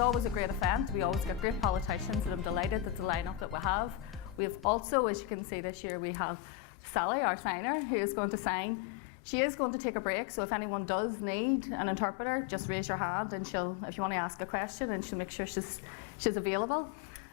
always a great event. We always get great politicians, and I'm delighted at the lineup that we have. We have also, as you can see this year, we have Sally, our signer, who is going to sign. She is going to take a break, so if anyone does need an interpreter, just raise your hand and she'll, if you want to ask a question, and she'll make sure she's available.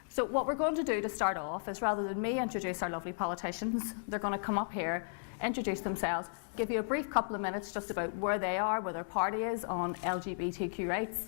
So what we're going to do to start off is, rather than me introduce our lovely politicians, they're going to come up here, introduce themselves, give you a brief couple of minutes just about where they are, where their party is on LGBTQ rights,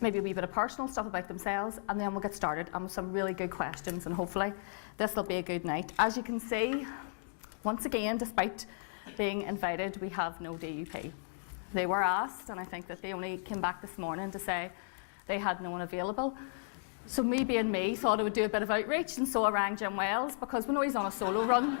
maybe a wee bit of personal stuff about themselves, and then we'll get started with some really good questions, and hopefully this will be a good night. As you can see, once again, despite being invited, we have no DUP. They were asked, and I think that they only came back this morning to say they had no one available. So me being me, thought I would do a bit of outreach, and so I rang Jim Wells, because we know he's on a solo run.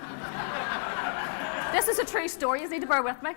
This is a true story, you need to bear with me.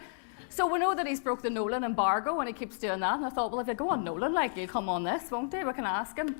So we know that he's broke the Nolan embargo, and he keeps doing that, and I thought, well, if you go on Nolan, like, he'll come on this, won't he? We can ask him.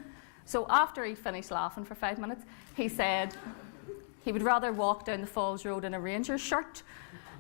So after he finished laughing for 5 minutes, he said he would rather walk down the Falls Road in a Rangers shirt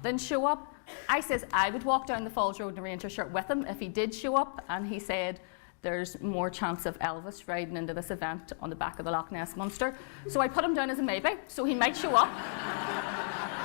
than show up. I says I would walk down the Falls Road in a Rangers shirt with him if he did show up, and he said there's more chance of Elvis riding into this event on the back of the Loch Ness Monster. So I put him down as a maybe, so he might show up.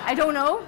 I don't know.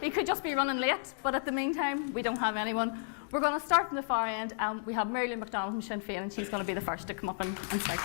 He could just be running late, but at the meantime, we don't have anyone. We're going to start from the far end, and we have Marilyn McDonald from Sinn Féin, and she's going to be the first to come up and speak.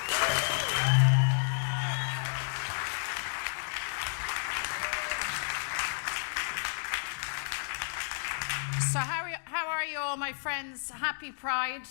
So how are you all, my friends? Happy Pride.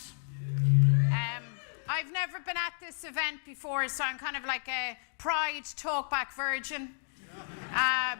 I've never been at this event before, so I'm kind of like a Pride talkback virgin.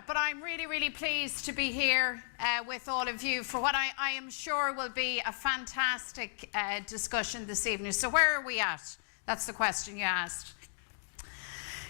But I'm really, really pleased to be here with all of you for what I am sure will be a fantastic discussion this evening. So where are we at? That's the question you asked.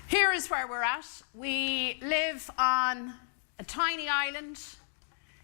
Here is where we're at. We live on a tiny island,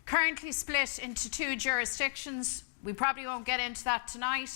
currently split into 2 jurisdictions. We probably won't get into that tonight.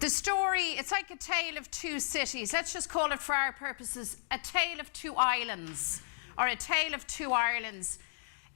The story, it's like a tale of 2 cities. Let's just call it, for our purposes, a tale of 2 islands, or a tale of 2 Irelands.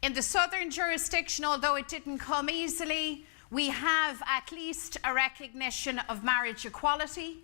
In the southern jurisdiction, although it didn't come easily, we have at least a recognition of marriage equality.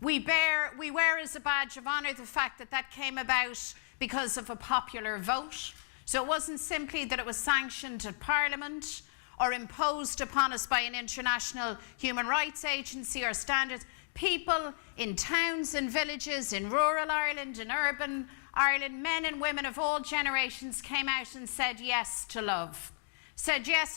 We wear as a badge of honour the fact that that came about because of a popular vote. So it wasn't simply that it was sanctioned at Parliament or imposed upon us by an international human rights agency or standards. People in towns and villages, in rural Ireland, in urban Ireland, men and women of all generations came out and said yes to love. Said yes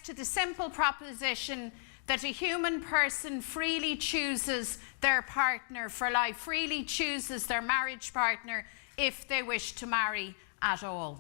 to the simple proposition that a human person freely chooses their partner for life, freely chooses their marriage partner if they wish to marry at all.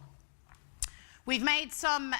We've made some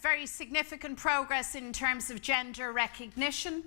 very significant progress in terms of gender recognition.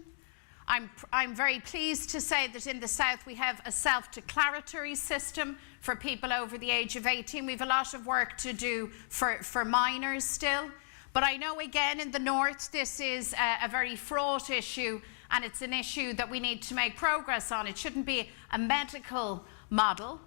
I'm very pleased to say that in the South we have a self-declaratory system for people over the age of 18. We have a lot of work to do for minors still. But I know, again, in the North this is a very fraught issue, and it's an issue that we need to make progress on. It shouldn't be a medical model.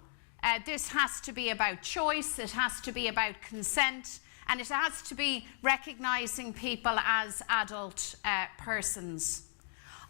This has to be about choice, it has to be about consent, and it has to be recognising people as adult persons.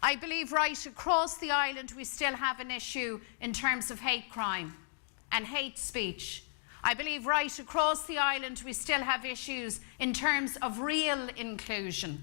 I believe right across the island we still have an issue in terms of hate crime and hate speech. I believe right across the island we still have issues in terms of real inclusion.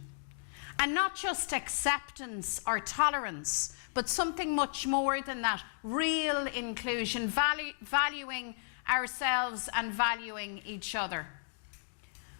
And not just acceptance or tolerance, but something much more than that, real inclusion, valuing ourselves and valuing each other.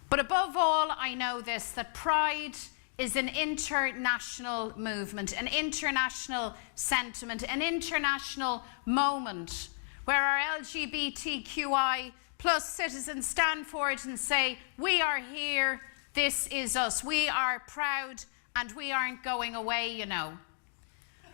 But above all, I know this, that Pride is an international movement, an international sentiment, an international moment where our LGBTQI plus citizens stand for it and say, we are here, this is us, we are proud, and we aren't going away, you know.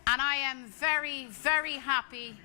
And I am very, very happy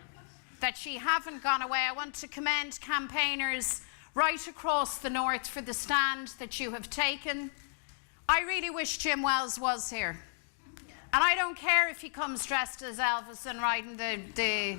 that you haven't gone away. I want to commend campaigners right across the North for the stand that you have taken. I really wish Jim Wells was here. And I don't care if he comes dressed as Elvis and riding the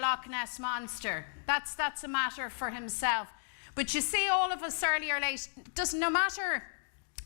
Loch Ness Monster. That's a matter for himself. But you see, all of us early or late, no matter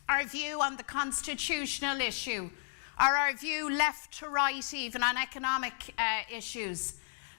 our view on the constitutional issue or our view left to right even on economic issues.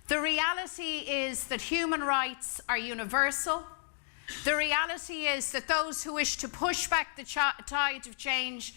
The reality is that human rights are universal. The reality is that those who wish to push back the tide of change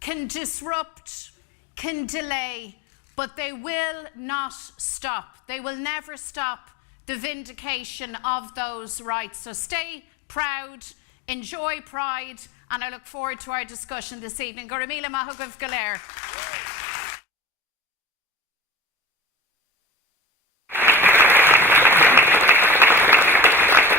can disrupt, can delay, but they will not stop. They will never stop the vindication of those rights. So stay proud, enjoy Pride, and I look forward to our discussion this evening. Goramila Mahugov Galer.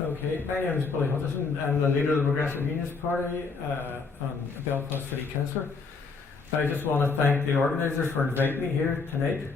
Okay, my name is Billy Hutchison. I'm the leader of the Progressive Unionist Party and Belfast City Councillor. I just want to thank the organisers for inviting me here tonight.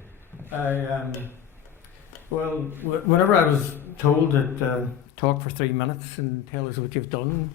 Whenever I was told that talk for 3 minutes and tell us what you've done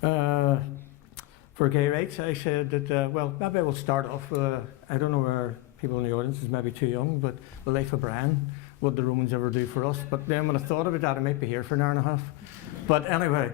for gay rights, I said that, maybe I will start off with, I don't know where people in the audience is maybe too young, but the life of Brian. What the Romans ever do for us. But then when I thought about that, I might be here for an hour and a half. But anyway,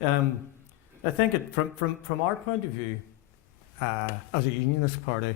I think from our point of view, as a unionist party,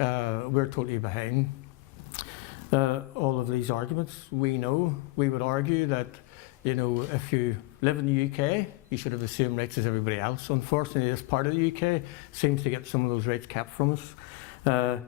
we're totally behind all of these arguments. We would argue that, if you live in the UK, you should have the same rights as everybody else. Unfortunately, this part of the UK seems to get some of those rights kept from us.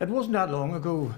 It wasn't that long ago,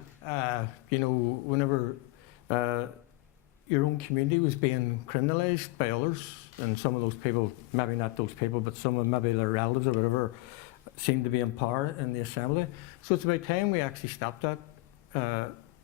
whenever your own community was being criminalised by others, and some of those people, maybe not those people, but some of maybe their relatives or whatever, seemed to be in power in the Assembly. So it's about time we actually stopped that.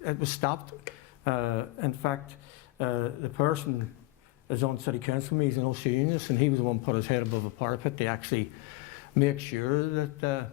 It was stopped. In fact, the person is on City Council with me, he's an Ulster Unionist, and he was the one who put his head above the parapet to actually make sure that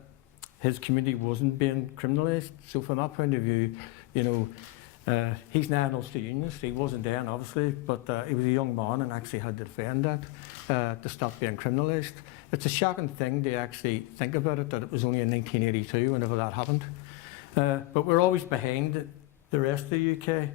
his community wasn't being criminalised. So from that point of view, he's now an Ulster Unionist. He wasn't then, obviously, but he was a young man and actually had to defend that to stop being criminalised. It's a shocking thing to actually think about it, that it was only in 1982 whenever that happened. But we're always behind the rest of the UK.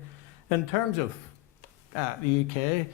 In terms of the UK,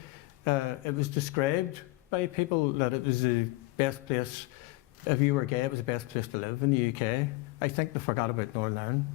it was described by people that it was the best place. If you were gay, it was the best place to live in the UK. I think they forgot about Northern Ireland.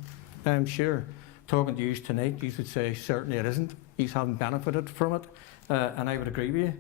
I'm sure, talking to you tonight, you would say certainly it isn't. You haven't benefited from it, and I would agree with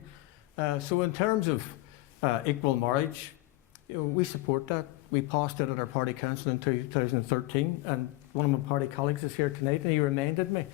you. So in terms of equal marriage, we support that. We passed it at our party council in 2013, and one of my party colleagues is here tonight, and he reminded me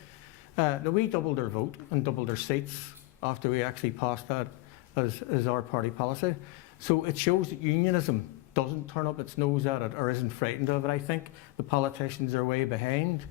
that we doubled our vote and doubled our seats after we actually passed that as our party policy. So it shows that unionism doesn't turn up its nose at it or isn't frightened of it. I think the politicians are way behind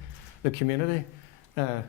the community.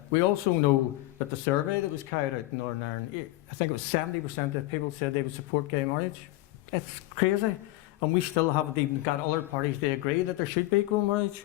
We also know that the survey that was carried out in Northern Ireland, I think it was 70% of people said they would support gay marriage. It's crazy. And we still haven't even got other parties to agree that there should be equal marriage.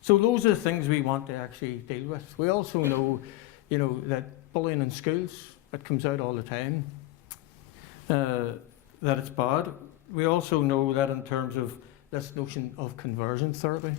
So those are the things we want to actually deal with. We also know, that bullying in schools, it comes out all the time. That it's bad. We also know that in terms of this notion of conversion therapy.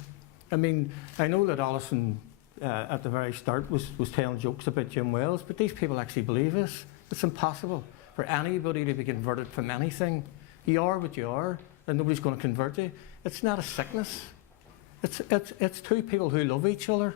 I mean, I know that Alison at the very start was telling jokes about Jim Wells, but these people actually believe this. It's impossible for anybody to be converted from anything. You are what you are, and nobody's going to convert you. It's not a sickness. It's two people who love each other.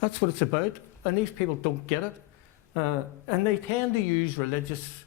That's what it's about, and these people don't get it. And they tend to use religious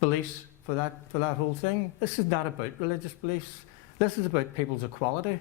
beliefs for that whole thing. This is not about religious beliefs. This is about people's equality.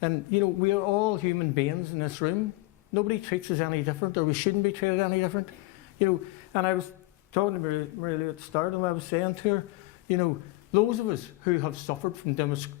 And, we are all human beings in this room. Nobody treats us any different, or we shouldn't be treated any different. And I was talking to Maria at the start, and I was saying to her, those of us who have suffered from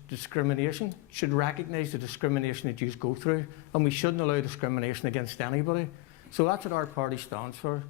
discrimination should recognise the discrimination that you go through, and we shouldn't allow discrimination against anybody. So that's what our party stands for.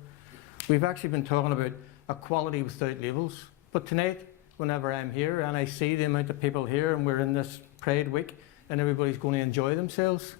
We've actually been talking about equality without labels. But tonight, whenever I'm here and I see the amount of people here, and we're in this Pride Week and everybody's going to enjoy themselves,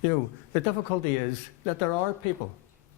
the difficulty is that there are people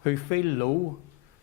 who feel low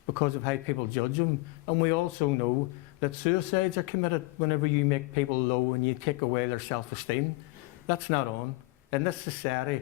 because of how people judge them. And we also know that suicides are committed whenever you make people low and you take away their self-esteem. That's not on. In this society,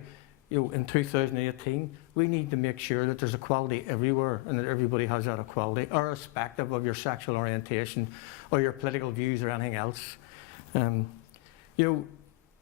in 2018, we need to make sure that there's equality everywhere and that everybody has that equality, irrespective of your sexual orientation or your political views or anything else.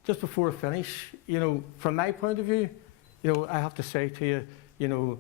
Just before I finish, from my point of view, I have to say to you,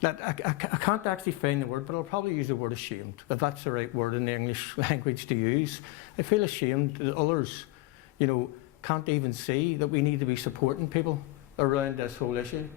that I can't actually find the word, but I'll probably use the word ashamed, if that's the right word in the English language to use. I feel ashamed that others, can't even see that we need to be supporting people around this whole issue.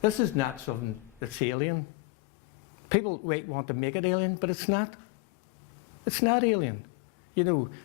This is not something that's alien. People want to make it alien, but it's not. It's not alien.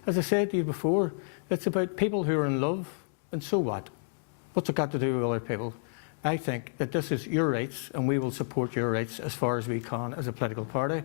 As I said to you before, it's about people who are in love, and so what? What's it got to do with other people? I think that this is your rights, and we will support your rights as far as we can as a political party.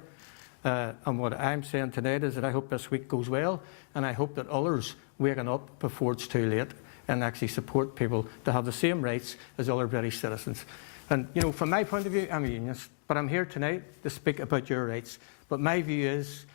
And what I'm saying tonight is that I hope this week goes well, and I hope that others waken up before it's too late and actually support people to have the same rights as other British citizens. And, from my point of view, I'm a unionist, but I'm here tonight to speak about your rights. But my view is,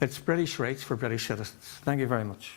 it's British rights for British citizens. Thank you very much.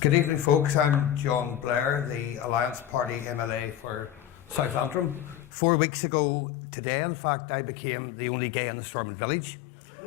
Good evening, folks. I'm John Blair, the Alliance Party MLA for South Antrim. 4 weeks ago today, in fact, I became the only gay in the Stormont village.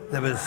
There was...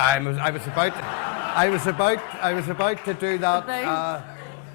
I was about to do that.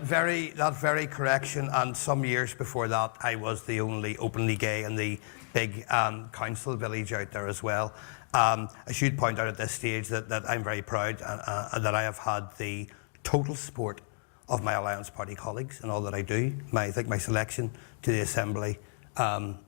That very correction, and some years before that, I was the only openly gay in the big council village out there as well. I should point out at this stage that I'm very proud that I have had the total support of my Alliance Party colleagues in all that I do. I think my selection to the Assembly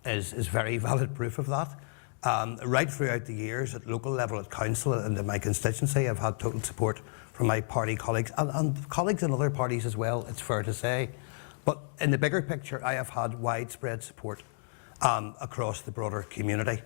is very valid proof of that. Right throughout the years, at local level, at council, and in my constituency, I've had total support from my party colleagues and colleagues in other parties as well, it's fair to say. But in the bigger picture, I have had widespread support across the broader community.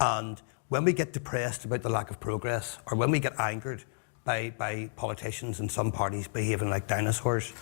And when we get depressed about the lack of progress, or when we get angered by politicians in some parties behaving like dinosaurs,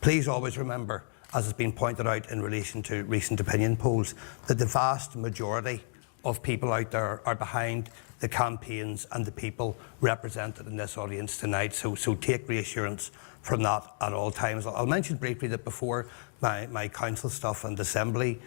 please always remember, as has been pointed out in relation to recent opinion polls, that the vast majority of people out there are behind the campaigns and the people represented in this audience tonight. So take reassurance from that at all times. I'll mention briefly that before my council stuff and assembly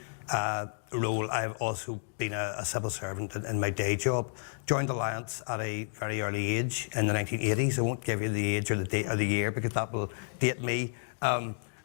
role, I've also been a civil servant in my day job. Joined Alliance at a very early age in the 1980s. I won't give you the age or the date or the year because that will date me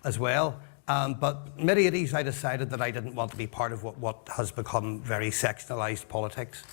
as well. But mid-80s, I decided that I didn't want to be part of what has become very sectionalised politics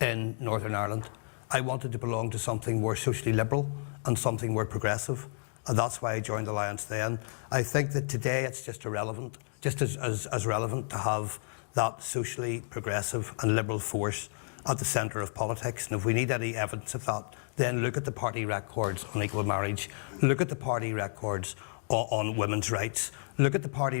in Northern Ireland. I wanted to belong to something more socially liberal and something more progressive, and that's why I joined Alliance then. I think that today it's just irrelevant, just as relevant to have that socially progressive and liberal force at the centre of politics. And if we need any evidence of that, then look at the party records on equal marriage, look at the party records on women's rights, look at the party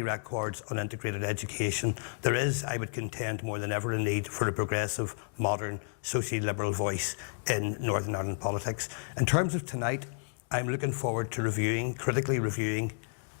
records on integrated education. There is, I would contend, more than ever a need for a progressive, modern, socially liberal voice in Northern Ireland politics. In terms of tonight, I'm looking forward to critically reviewing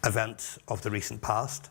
events of the recent past.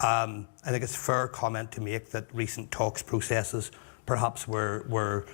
I think it's a fair comment to make that recent talks processes perhaps were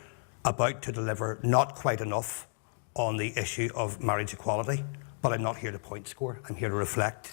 about to deliver not quite enough on the issue of marriage equality, but I'm not here to point score, I'm here to reflect.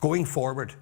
Going forward,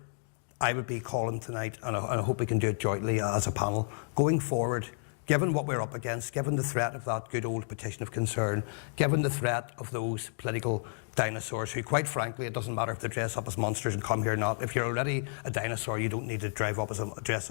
I would be calling tonight, and I hope we can do it jointly as a panel, going forward, given what we're up against, given the threat of that good old petition of concern, given the threat of those political dinosaurs who, quite frankly, it doesn't matter if they dress up as monsters and come here or not. If you're already a dinosaur, you don't need to dress up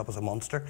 as a monster.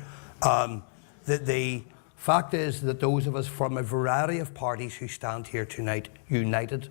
The fact is that those of us from a variety of parties who stand here tonight united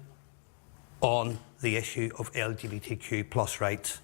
on the issue of LGBTQ plus rights.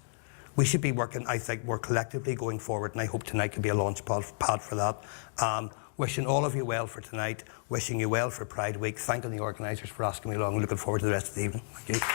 We should be working, I think, more collectively going forward, and I hope tonight can be a launch pad for that. Wishing all of you well for tonight, wishing you well for Pride Week, thanking the organisers for asking me along, looking forward to the rest of the evening. Thank you.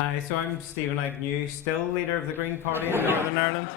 Hi, so I'm Stephen Agnew, still leader of the Green Party in Northern Ireland,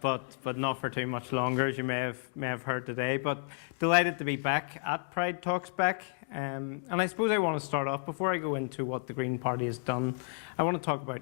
but not for too much longer, as you may have heard today. But delighted to be back at Pride Talks back. And I suppose I want to start off, before I go into what the Green Party has done, I want to talk about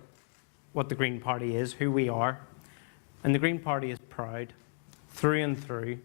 what the Green Party is, who we are. And the Green Party is proud, through and through.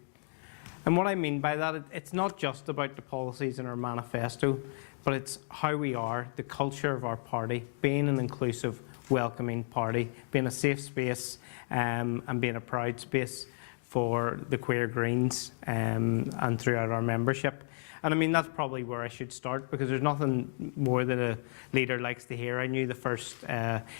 And what I mean by that, it's not just about the policies in our manifesto, but it's how we are, the culture of our party, being an inclusive, welcoming party, being a safe space and being a proud space for the queer Greens and throughout our membership. And I mean, that's probably where I should start, because there's nothing more that a leader likes to hear. I knew the first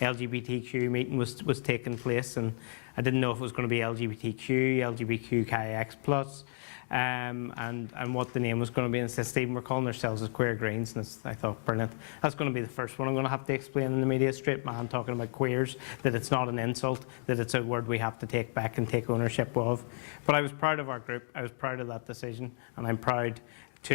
LGBTQ meeting was taking place, and I didn't know if it was going to be LGBTQ, LGBTQIX+, and what the name was going to be. And said, Stephen, we're calling ourselves as Queer Greens. And I thought, brilliant. That's going to be the first one I'm going to have to explain in the media. Straight man talking about queers, that it's not an insult, that it's a word we have to take back and take ownership of. But I was proud of our group. I was proud of that decision. And I'm proud to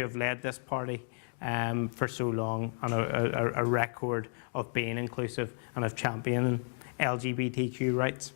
have led this party for so long, on a record of being inclusive and of championing LGBTQ rights.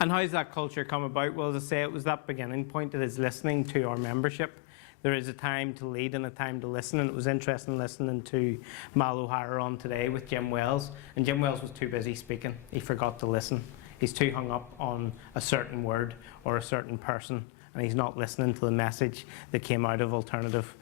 And how has that culture come about? Well, as I say, it was that beginning point. It is listening to our membership. There is a time to lead and a time to listen. And it was interesting listening to Mal O'Hara on today with Jim Wells. And Jim Wells was too busy speaking. He forgot to listen. He's too hung up on a certain word or a certain person. And he's not listening to the message that came out of Alternative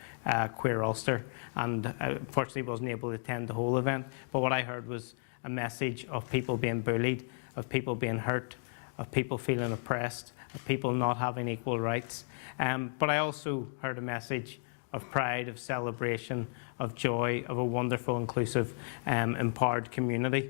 Queer Ulster. And unfortunately wasn't able to attend the whole event. But what I heard was a message of people being bullied, of people being hurt, of people feeling oppressed, of people not having equal rights. But I also heard a message of pride, of celebration, of joy, of a wonderful, inclusive, empowered community.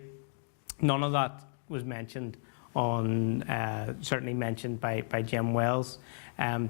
None of that was mentioned certainly mentioned by Jim Wells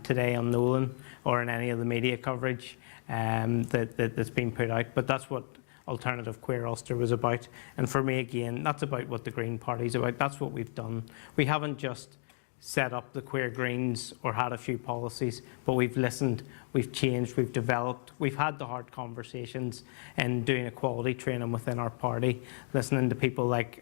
today on Nolan or in any of the media coverage that's been put out. But that's what Alternative Queer Ulster was about. And for me, again, that's about what the Green Party's about. That's what we've done. We haven't just set up the Queer Greens or had a few policies, but we've listened, we've changed, we've developed, we've had the hard conversations and doing equality training within our party, listening to people like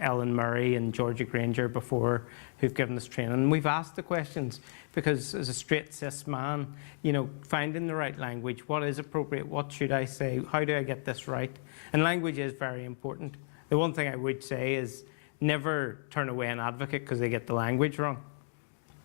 Ellen Murray and Georgia Granger before who've given us training. And we've asked the questions, because as a straight cis man, you know, finding the right language, what is appropriate, what should I say, how do I get this right? And language is very important. The one thing I would say is never turn away an advocate because they get the language wrong,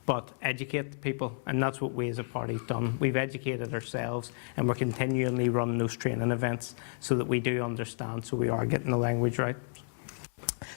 but educate the people. And that's what we as a party have done. We've educated ourselves, and we're continually running those training events so that we do understand, so we are getting the language right.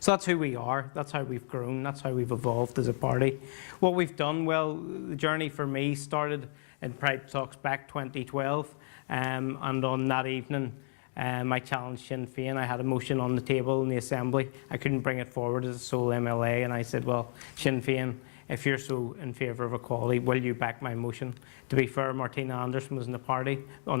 So that's who we are, that's how we've grown, that's how we've evolved as a party. What we've done, well, the journey for me started in Pride Talks back 2012, and on that evening, I challenged Sinn Féin. I had a motion on the table in the Assembly. I couldn't bring it forward as a sole MLA, and I said, well, Sinn Féin, if you're so in favour of equality, will you back my motion? To be fair, Martina Anderson was in the party, on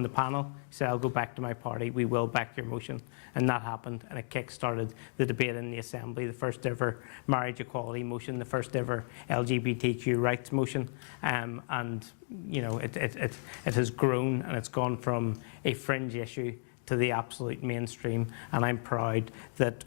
the panel. She said, I'll go back to my party, we will back your motion. And that happened, and it kick-started the debate in the Assembly, the first ever marriage equality motion, the first ever LGBTQ rights motion. And you know, it has grown, and it's gone from a fringe issue to the absolute mainstream. And I'm proud that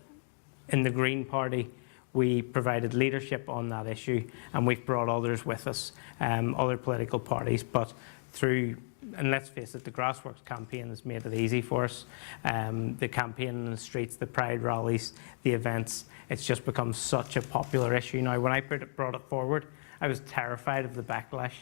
in the Green Party, we provided leadership on that issue, and we've brought others with us, other political parties. But through, and let's face it, the Grassworks campaign has made it easy for us. The campaign in the streets, the pride rallies, the events, it's just become such a popular issue now. When I brought it forward, I was terrified of the backlash.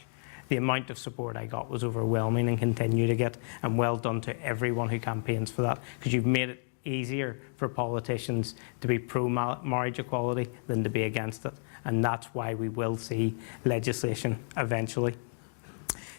The amount of support I got was overwhelming, and continue to get, and well done to everyone who campaigns for that, because you've made it easier for politicians to be pro-marriage equality than to be against it. And that's why we will see legislation eventually.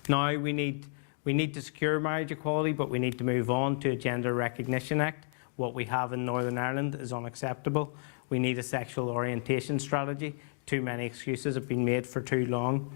Now we need to secure marriage equality, but we need to move on to a Gender Recognition Act. What we have in Northern Ireland is unacceptable. We need a sexual orientation strategy. Too many excuses have been made for too long.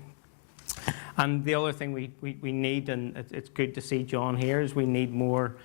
And the other thing we need, and it's good to see John here, is we need more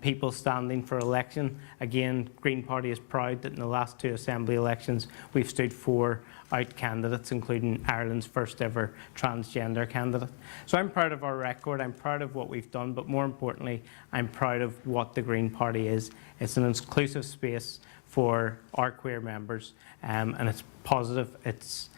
people standing for election. Again, Green Party is proud that in the last 2 Assembly elections we've stood for out candidates, including Ireland's first ever transgender candidate. So I'm proud of our record, I'm proud of what we've done, but more importantly, I'm proud of what the Green Party is. It's an inclusive space for our queer members, and it's positive, it's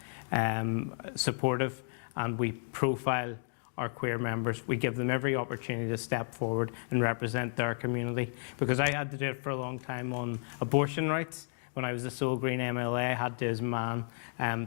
supportive, and we profile our queer members. We give them every opportunity to step forward and represent their community, because I had to do it for a long time on abortion rights. When I was the sole Green MLA, I had to, as a man,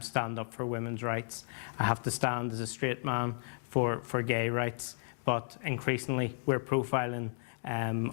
stand up for women's rights. I have to stand as a straight man for gay rights, but increasingly we're profiling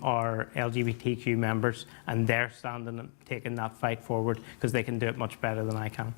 our LGBTQ members, and they're standing and taking that fight forward because they can do it much better than I can.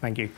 Thank you.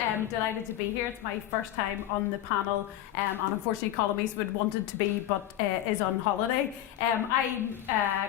I'm delighted to be here. It's my first time on the panel, and unfortunately Colm Eastwood wanted to be but is on holiday. I'm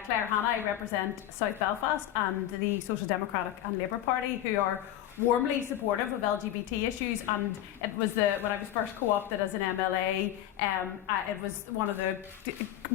Claire Hanna. I represent South Belfast and the Social Democratic and Labour Party, who are warmly supportive of LGBT issues, and it was when I was first co-opted as an MLA, it was one of the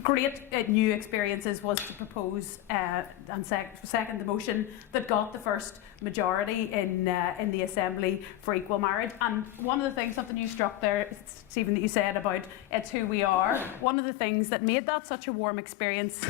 great new experiences was to propose and second the motion that got the first majority in the Assembly for equal marriage. And one of the things, something you struck there, Stephen, that you said about it's who we are, one of the things that made that such a warm experience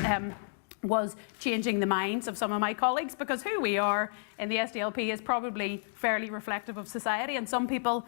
was changing the minds of some of my colleagues, because who we are in the SDLP is probably fairly reflective of society, and some people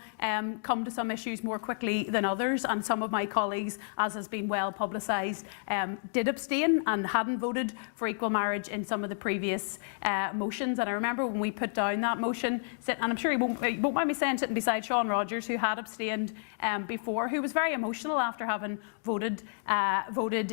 come to some issues more quickly than others, and some of my colleagues, as has been well publicised, did abstain and hadn't voted for equal marriage in some of the previous motions. And I remember when we put down that motion, and I'm sure he won't mind me saying, sitting beside Sean Rogers, who had abstained before, who was very emotional after having voted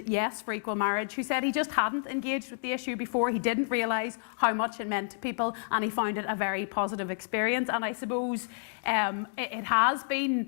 yes for equal marriage, who said he just hadn't engaged with the issue before. He didn't realise how much it meant to people, and he found it a very positive experience. And I suppose it has been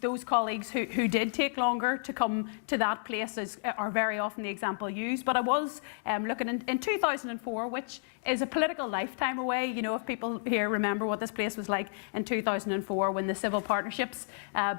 those colleagues who did take longer to come to that place are very often the example used. But I was looking in 2004, which is a political lifetime away. You know, if people here remember what this place was like in 2004 when the Civil Partnerships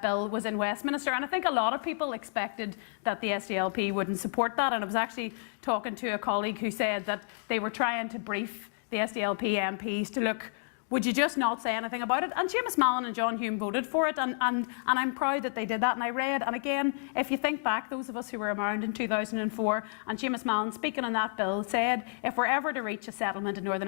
Bill was in Westminster. And I think a lot of people expected that the SDLP wouldn't support that. And I was actually talking to a colleague who said that they were trying to brief the SDLP MPs to look, would you just not say anything about it? And Seamus Mallon and John Hume voted for it, and I'm proud that they did that. And I read, and again, if you think back, those of us who were around in 2004, and Seamus Mallon, speaking on that bill, said, if we're ever to reach a settlement in Northern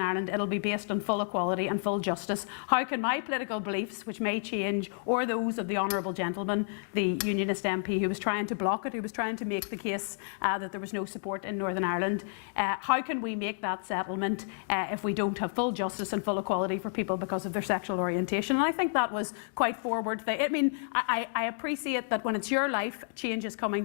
Ireland, it'll be based on full equality and full justice. How can my political beliefs, which may change, or those of the honourable gentleman, the Unionist MP who was trying to block it, who was trying to make the case that there was no support in Northern Ireland, how can we make that settlement if we don't have full justice and full equality for people because of their sexual orientation? And I think that was quite forward. I mean, I appreciate that when it's your life, change is coming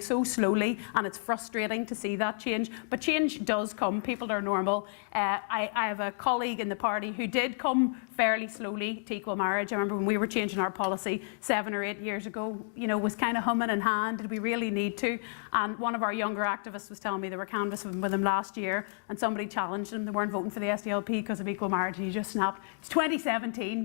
so slowly, and it's frustrating to see that change, but change does come. People are normal. I have a colleague in the party who did come fairly slowly to equal marriage. I remember when we were changing our policy 7 or 8 years ago, you know, was kind of humming in hand, did we really need to? And one of our younger activists was telling me they were canvassing with him last year, and somebody challenged them. They weren't voting for the SDLP because of equal marriage, and he just snapped, it's 2017,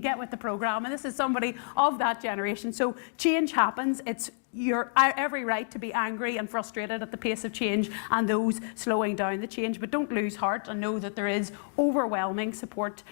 get with the programme. And this is somebody of that generation. So change happens. It's your every right to be angry and frustrated at the pace of change and those slowing down the change, but don't lose heart and know that there is overwhelming support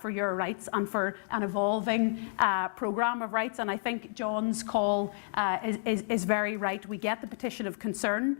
for your rights and for an evolving programme of rights. And I think John's call is very right. We get the petition of concern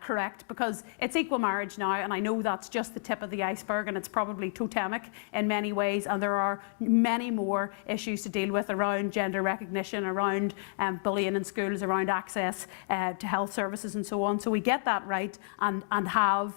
correct, because it's equal marriage now, and I know that's just the tip of the iceberg, and it's probably totemic in many ways, and there are many more issues to deal with around gender recognition, around bullying in schools, around access to health services and so on. So we get that right and have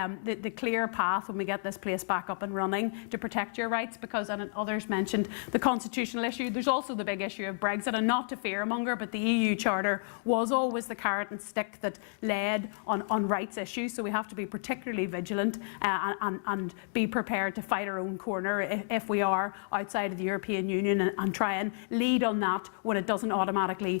the clear path when we get this place back up and running to protect your rights, because, and others mentioned the constitutional issue, there's also the big issue of Brexit, and not to fearmonger, but the EU Charter was always the carrot and stick that led on rights issues, so we have to be particularly vigilant and be prepared to fight our own corner if we are outside of the European Union, and try and lead on that when it doesn't automatically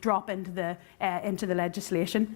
drop into the legislation.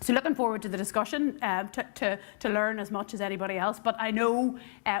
So looking forward to the discussion, to learn as much as anybody else. But I know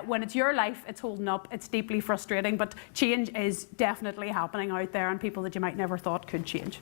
when it's your life, it's holding up, it's deeply frustrating, but change is definitely happening out there, and people that you might never thought could change.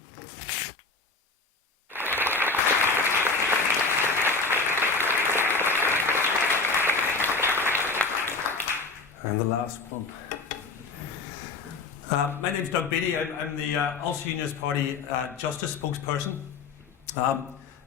And the last one. My name's Doug Beattie. I'm the Ulster Unionist Party Justice spokesperson.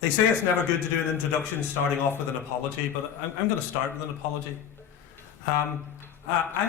They say it's never good to do an introduction starting off with an apology, but I'm going to start with an apology. I'm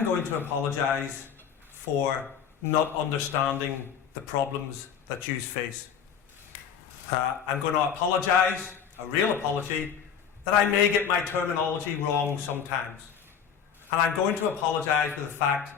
going to apologise for not understanding the problems that you face. I'm going to apologise, a real apology, that I may get my terminology wrong sometimes. And I'm going to apologise for the fact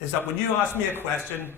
is that when you ask me a question,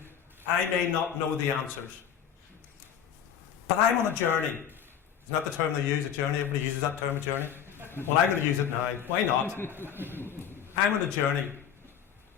I may not know the answers. But I'm on a journey. Isn't that the term they use, a journey? Everybody uses that term, a journey. Well, I'm going to use it now. Why not? I'm on a journey.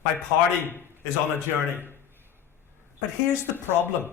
My party is on a journey. But here's the problem.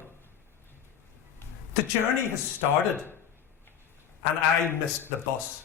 The journey has started, and I missed the bus.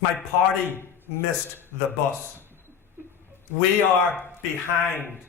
My party missed the bus. We are behind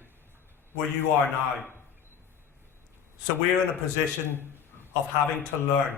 where you are now. So we're in a position of having to learn,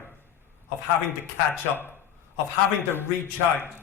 of having to catch up, of having to reach out,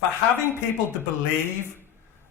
for having people to believe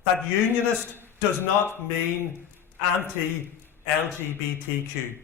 that unionist does not mean anti-LGBTQ,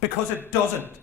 because it doesn't.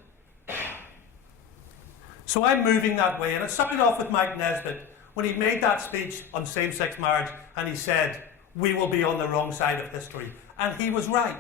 So I'm moving that way, and it started off with Mike Nesbitt when he made that speech on same-sex marriage, and he said, we will be on the wrong side of history. And he was right.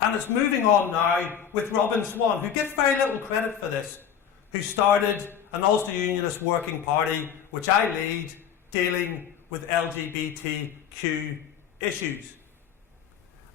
And it's moving on now with Robin Swan, who gets very little credit for this, who started an Ulster Unionist Working Party, which I lead, dealing with LGBTQ issues.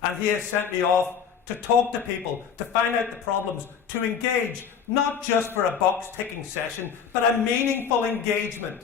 And he has sent me off to talk to people, to find out the problems, to engage, not just for a box-ticking session, but a meaningful engagement.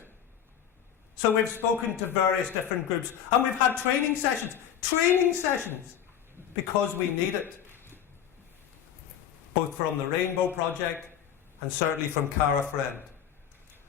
So we've spoken to various different groups, and we've had training sessions, because we need it. Both from the Rainbow Project and certainly from Cara Friend.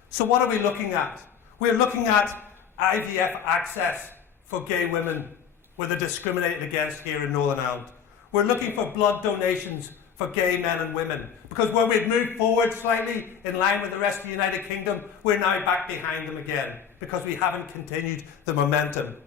So what are we looking at? We're looking at IVF access for gay women where they're discriminated against here in Northern Ireland. We're looking for blood donations for gay men and women, because where we've moved forward slightly in line with the rest of the United Kingdom, we're now back behind them again, because we haven't continued the momentum.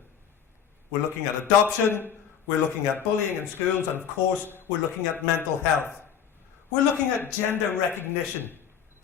We're looking at adoption, we're looking at bullying in schools, and of course, we're looking at mental health. We're looking at gender recognition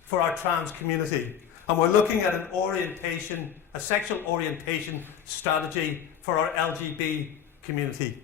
for our trans community, and we're looking at an orientation, a sexual orientation strategy for our LGBT community.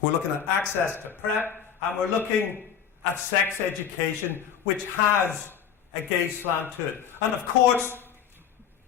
We're looking at access to PrEP, and we're looking at sex education, which has a gay slant to it. And of course,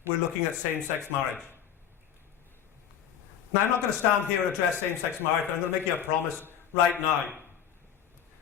we're looking at same-sex marriage. Now, I'm not going to stand here and address same-sex marriage, but I'm going to make you a promise right now.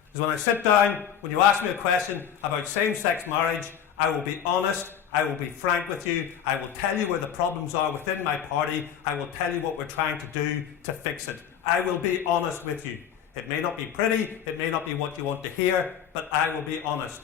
Because when I sit down, when you ask me a question about same-sex marriage, I will be honest, I will be frank with you, I will tell you where the problems are within my party, I will tell you what we're trying to do to fix it. I will be honest with you. It may not be pretty, it may not be what you want to hear, but I will be honest.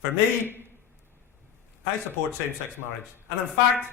For me, I support same-sex marriage. And in fact,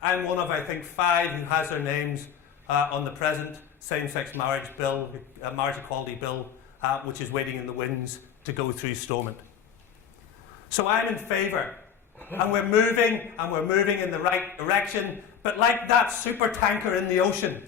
I'm one of, I think, 5 who has their names on the present same-sex marriage bill, marriage equality bill, which is waiting in the wings to go through Stormont. So I'm in favour. And we're moving in the right direction, but like that super tanker in the ocean,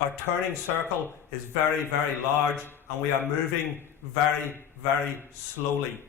our turning circle is very, very large, and we are moving very, very slowly.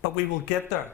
But we will get there.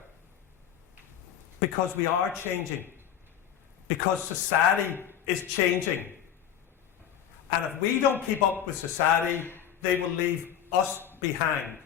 Because we are changing. Because society is changing. And if we don't keep up with society, they will leave us behind.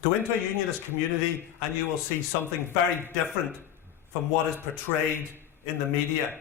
Go into a unionist community and you will see something very different from what is portrayed in the media.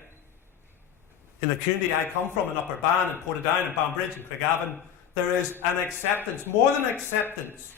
In the community I come from, in Upper Bann, in Portadown, in Banbridge, in Craigavon, there is an acceptance, more than acceptance.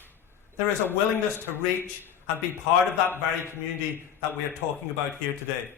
There is a willingness to reach and be part of that very community that we are talking about here today.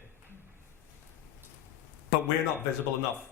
But we're not visible enough.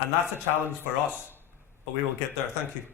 And that's a challenge for us, but we will get there. Thank you.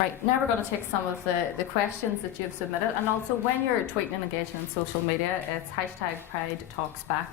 Right, now we're going to take some of the questions that you've submitted, and also when you're tweeting and engaging in social media, it's #PrideTalksBack.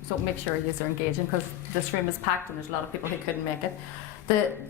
So make sure you are engaging, because this room is packed and there's a lot of people who couldn't make it.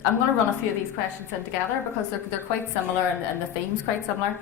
I'm going to run a few of these questions in together because they're quite similar and the theme's quite similar.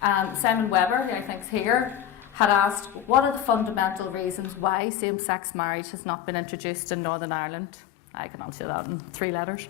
Simon Webber, who I think is here, had asked, what are the fundamental reasons why same-sex marriage has not been introduced in Northern Ireland? I can answer that in 3 letters.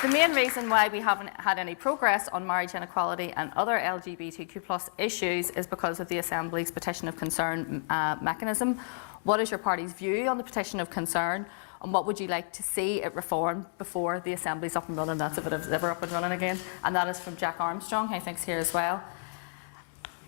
The main reason why we haven't had any progress on marriage inequality and other LGBTQ+ issues is because of the Assembly's petition of concern mechanism. What is your party's view on the petition of concern, and what would you like to see it reformed before the Assembly's up and running? That's if it is ever up and running again. And that is from Jack Armstrong, who I think is here as well.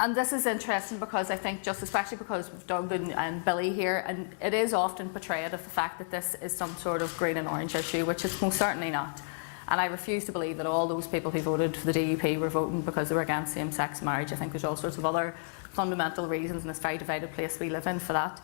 And this is interesting because I think, just especially because we've Doug and Billy here, and it is often portrayed of the fact that this is some sort of green and orange issue, which it's most certainly not. And I refuse to believe that all those people who voted for the DUP were voting because they were against same-sex marriage. I think there's all sorts of other fundamental reasons in this very divided place we live in for that.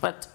But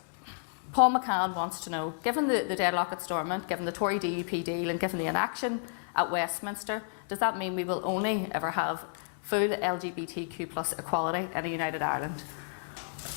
Paul McCann wants to know, given the deadlock at Stormont, given the Tory DUP deal, and given the inaction at Westminster, does that mean we will only ever have full LGBTQ+ equality in a united Ireland?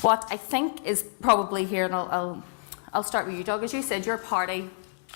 What I think is probably here, and I'll start with you, Doug. As you said, your party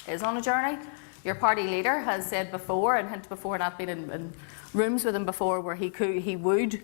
is on a journey. Your party leader has said before, and hinted before, and I've been in rooms with him before, where he would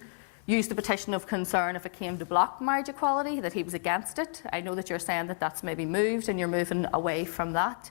use the petition of concern if it came to block marriage equality, that he was against it. I know that you're saying that that's maybe moved and you're moving away from that.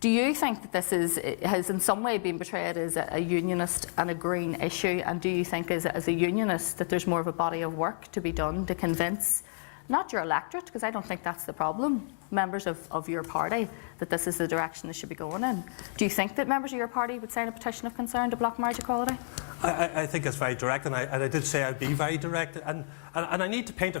Do you think that this has in some way been portrayed as a unionist and a green issue, and do you think as a unionist that there's more of a body of work to be done to convince not your electorate, because I don't think that's the problem, members of your party, that this is the direction they should be going in? Do you think that members of your party would sign a petition of concern to block marriage equality? I think it's very direct, and I did say I'd be very direct. And I need to paint a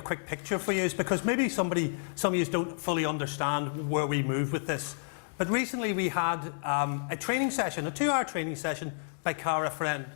quick picture for you, because maybe some of you don't fully understand where we move with this. But recently we had a training session, a 2-hour training session by Cara Friend.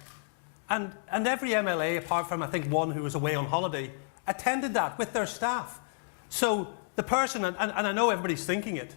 And every MLA, apart from I think one who was away on holiday, attended that with their staff. So the person, and I know everybody's thinking it,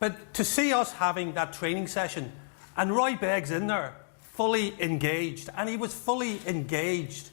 but to see us having that training session, and Roy Begg's in there, fully engaged, and he was fully engaged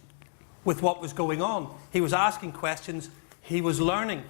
with what was going on. He was asking questions, he was learning.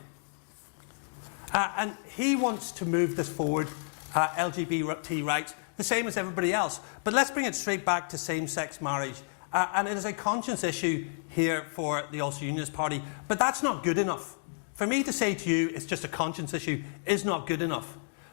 And he wants to move this forward, LGBT rights, the same as everybody else. But let's bring it straight back to same-sex marriage. And it is a conscience issue here for the Ulster Unionist Party, but that's not good enough. For me to say to you it's just a conscience issue is not good enough,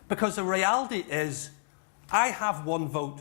because the reality is I have one vote,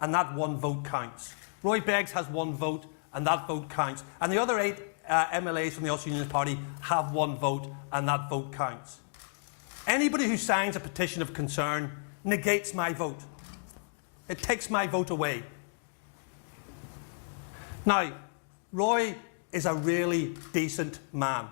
and that one vote counts. Roy Beggs has one vote, and that vote counts. And the other 8 MLAs from the Ulster Unionist Party have one vote, and that vote counts. Anybody who signs a petition of concern negates my vote. It takes my vote away. Now, Roy is a really decent man.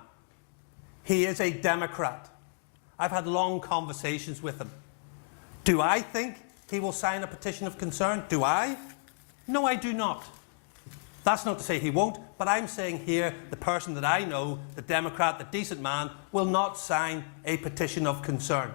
He is a Democrat. I've had long conversations with him. Do I think he will sign a petition of concern? Do I? No, I do not. That's not to say he won't, but I'm saying here the person that I know, the Democrat, the decent man, will not sign a petition of concern.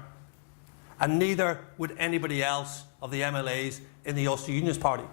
And neither would anybody else of the MLAs in the Ulster Unionist Party.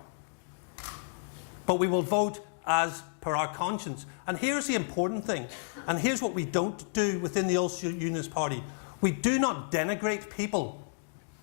But we will vote as per our conscience. And here's the important thing, and here's what we don't do within the Ulster Unionist Party. We do not denigrate people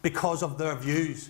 because of their views.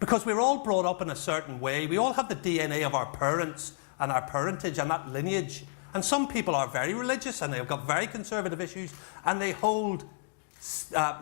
Because we're all brought up in a certain way. We all have the DNA of our parents and our parentage and that lineage. And some people are very religious and they've got very conservative issues, and they hold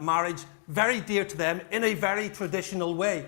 marriage very dear to them in a very traditional way.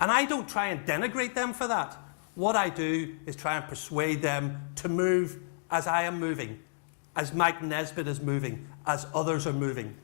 And I don't try and denigrate them for that. What I do is try and persuade them to move as I am moving, as Mike Nesbitt is moving, as others are moving.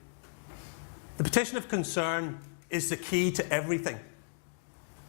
The petition of concern is the key to everything.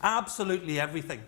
Absolutely everything.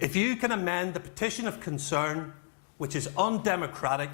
If you can amend the petition of concern, which is undemocratic,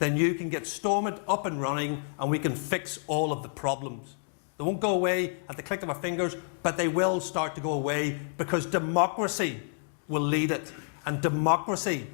then you can get Stormont up and running and we can fix all of the problems. They won't go away at the click of our fingers, but they will start to go away, because democracy will lead it, and democracy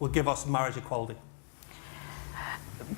will give us marriage equality.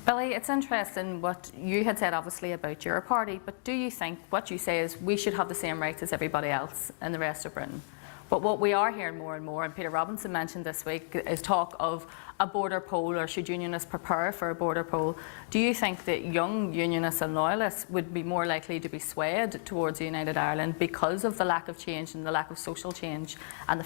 Billy, it's interesting what you had said, obviously, about your party, but do you think what you say is we should have the same rights as everybody else in the rest of Britain? But what we are hearing more and more, and Peter Robinson mentioned this week, is talk of a border poll, or should unionists prepare for a border poll? Do you think that young unionists and loyalists would be more likely to be swayed towards a United Ireland because of the lack of change and the lack of social change and the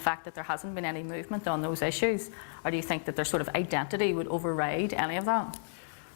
fact that there hasn't been any movement on those issues? Or do you think that their sort of identity would override any of that?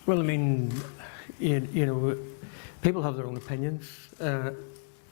Well, I mean, you know, people have their own opinions.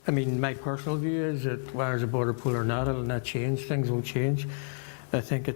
I mean, my personal view is that whether there's a border poll or not, it'll not change. Things won't change. I think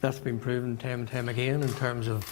that's been proven time and time again in terms of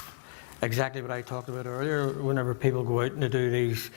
exactly what I talked about earlier. Whenever people go out and they do these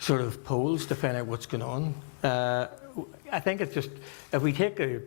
sort of polls to find out what's going on, I think it's just, if we take the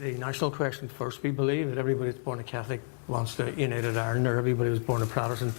national question first, we believe that everybody that's born a Catholic wants the United Ireland, or everybody who's born a Protestant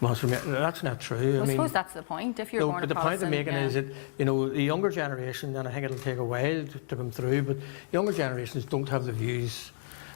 wants to. That's not true. Well, I suppose that's the point. If you're born a but the point I'm making is that, you know, the younger generation, and I think it'll take a while to come through, but younger generations don't have the views.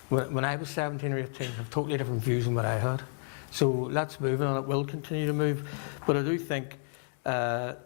When I was 17 or 18, have totally different views than what I had. So let's move, and it will continue to move. But I do think that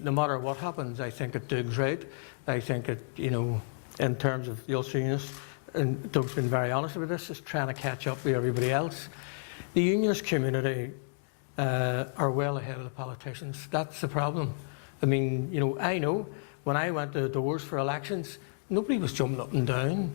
no matter what happens, I think it Doug's right. I think it, you know, in terms of the Ulster Unionists, and Doug's been very honest about this, is trying to catch up with everybody else. The unionist community are well ahead of the politicians. That's the problem. I mean, you know, I know when I went to the doors for elections, nobody was jumping up and down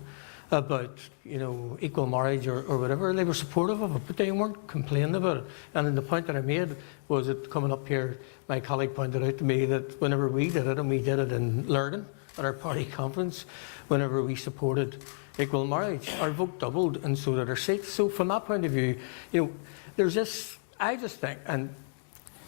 about, you know, equal marriage or whatever. They were supportive of it, but they weren't complaining about it. And then the point that I made was that coming up here, my colleague pointed out to me that whenever we did it, and we did it in Lurgan at our party conference, whenever we supported equal marriage, our vote doubled, and so did our seats. So from that point of view, you know, there's this, I just think, and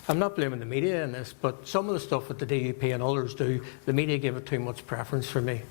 I'm not blaming the media in this, but some of the stuff that the DUP and others do, the media give it too much preference for me.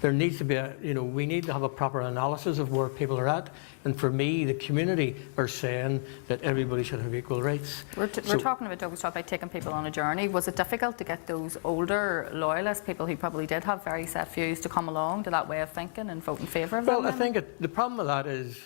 There needs to be a, you know, we need to have a proper analysis of where people are at. And for me, the community are saying that everybody should have equal rights. We're talking about, Doug was talking about taking people on a journey. Was it difficult to get those older loyalist people who probably did have very set views to come along to that way of thinking and vote in favour of them? Well, I think the problem with that is,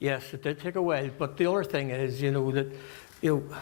yes, it did take a while. But the other thing is, you know, that, you know,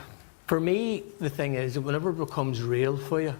for me, the thing is that whenever it becomes real for you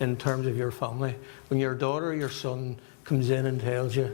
in terms of your family, when your daughter or your son comes in and tells you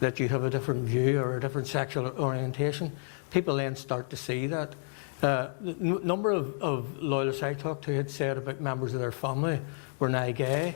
that you have a different view or a different sexual orientation, people then start to see that. The number of loyalists I talked to had said about members of their family were now gay,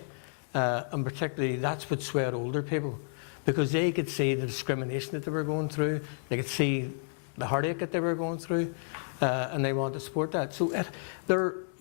and particularly that's what swayed older people, because they could see the discrimination that they were going through, they could see the heartache that they were going through, and they wanted to support that. So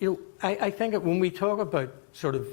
you know, I think that when we talk about sort of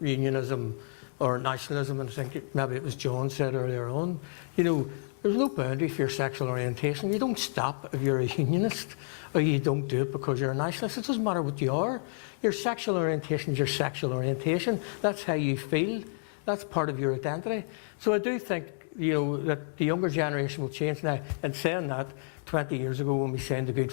unionism or nationalism, and I think maybe it was John said earlier on, you know, there's no boundary for your sexual orientation. You don't stop if you're a unionist, or you don't do it because you're a nationalist. It doesn't matter what you are. Your sexual orientation is your sexual orientation. That's how you feel. That's part of your identity. So I do think, you know, that the younger generation will change now. And saying that, 20 years ago when we signed the Good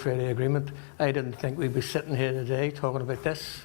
Friday Agreement, I didn't think we'd be sitting here today talking about this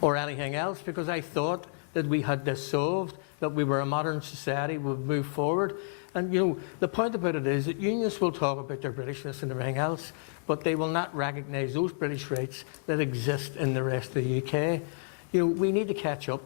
or anything else, because I thought that we had this solved, that we were a modern society, we'd move forward. And, you know, the point about it is that unions will talk about their Britishness and everything else, but they will not recognise those British rights that exist in the rest of the UK. You know, we need to catch up.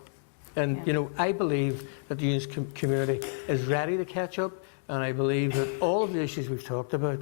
And, you know, I believe that the unions community is ready to catch up, and I believe that all of the issues we've talked about,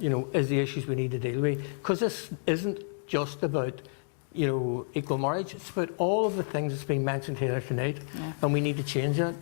you know, is the issues we need to deal with. Because this isn't just about, you know, equal marriage. It's about all of the things that's been mentioned here tonight, and we need to change that.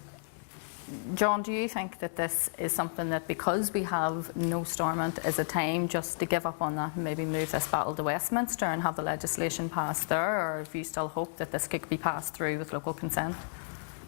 John, do you think that this is something that, because we have no Stormont, is a time just to give up on that and maybe move this battle to Westminster and have the legislation passed there, or if you still hope that this could be passed through with local consent?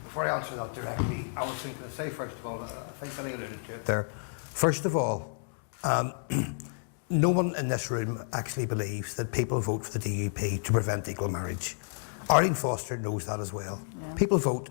Before I answer that directly, I was thinking to say, first of all, I think Billy alluded to it there. First of all, no one in this room actually believes that people vote for the DUP to prevent equal marriage. Arlene Foster knows that as well. Yeah. People vote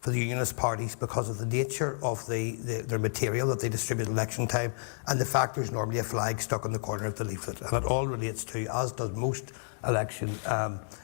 for the unionist parties because of the nature of their material that they distribute at election time, and the fact there's normally a flag stuck on the corner of the leaflet. And it all relates to, as does most election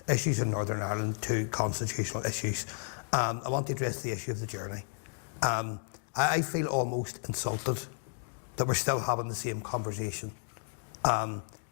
issues in Northern Ireland, to constitutional issues. I want to address the issue of the journey. I feel almost insulted that we're still having the same conversation.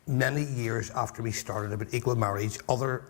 many years after we started about equal marriage, other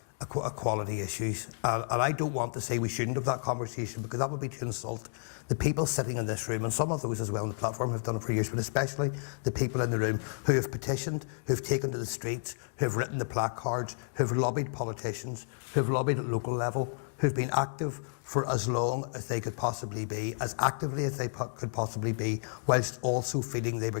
equality issues. And I don't want to say we shouldn't have that conversation, because that would be to insult the people sitting in this room, and some of those as well on the platform have done it for years, but especially the people in the room who have petitioned, who have taken to the streets, who have written the placards, who have lobbied politicians, who have lobbied at local level, who have been active for as long as they could possibly be, as actively as they could possibly be, whilst also feeling they were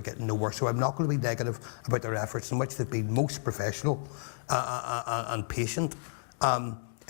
getting nowhere. So I'm not going to be negative about their efforts, in which they've been most professional and patient.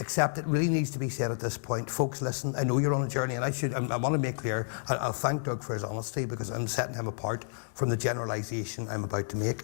Except it really needs to be said at this point, folks, listen, I know you're on a journey, and I want to make clear, I'll thank Doug for his honesty, because I'm setting him apart from the generalisation I'm about to make.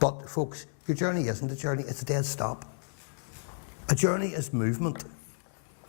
But folks, your journey isn't a journey, it's a dead stop. A journey is movement.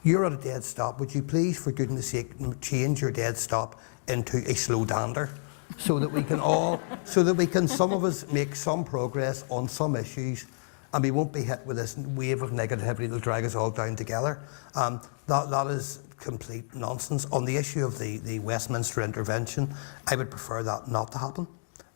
You're at a dead stop. Would you please, for goodness sake, change your dead stop into a slow dander, so that we can all, some of us make some progress on some issues, and we won't be hit with this wave of negativity that'll drag us all down together. That is complete nonsense. On the issue of the Westminster intervention, I would prefer that not to happen.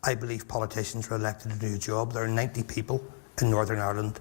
I believe politicians are elected to do a job. There are 90 people in Northern Ireland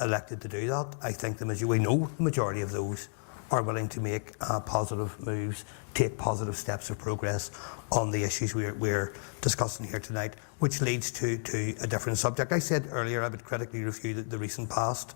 elected to do that. I think we know the majority of those are willing to make positive moves, take positive steps of progress on the issues we're discussing here tonight, which leads to a different subject. I said earlier I would critically review the recent past.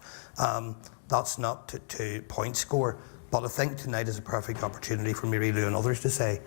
That's not to point score, but I think tonight is a perfect opportunity for Mary Lou and others to say,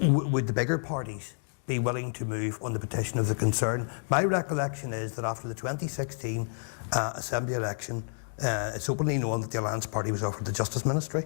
would the bigger parties be willing to move on the petition of the concern? My recollection is that after the 2016 Assembly election, it's openly known that the Alliance Party was offered the Justice Ministry.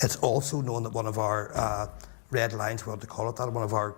It's also known that one of our red lines, we want to call it that, one of our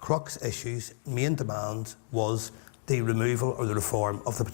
crux issues, main demands, was the removal or the reform of the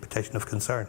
petition of concern.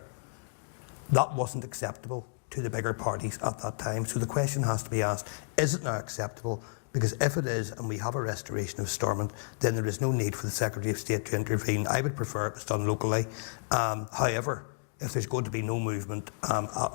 That wasn't acceptable to the bigger parties at that time. So the question has to be asked, is it now acceptable? Because if it is, and we have a restoration of Stormont, then there is no need for the Secretary of State to intervene. I would prefer it was done locally. However, if there's going to be no movement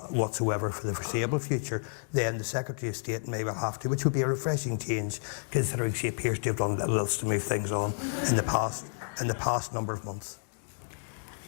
whatsoever for the foreseeable future, then the Secretary of State may well have to, which would be a refreshing change, considering she appears to have done little else to move things on in the past number of months.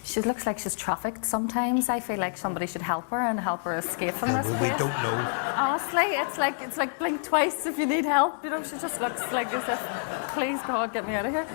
She looks like she's trafficked sometimes. I feel like somebody should help her and help her escape from this We place. don't know. Honestly, it's like blink twice if you need help. You know, she just looks like as if, please God, get me out of here.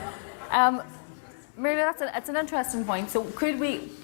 Mary, it's an interesting point. So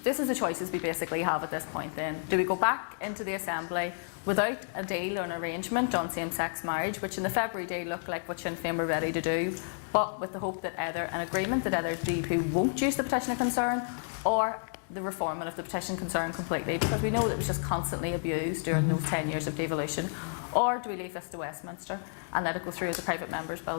this is the choices we basically have at this point then. Do we go back into the Assembly without a deal or an arrangement on same-sex marriage, which in the February deal looked like what Sinn Féin were ready to do, but with the hope that either an agreement that either DUP won't use the petition of concern, or the reforming of the petition of concern completely, because we know that it was just constantly abused during those 10 years of devolution? Or do we leave this to Westminster and let it go through as a private member's bill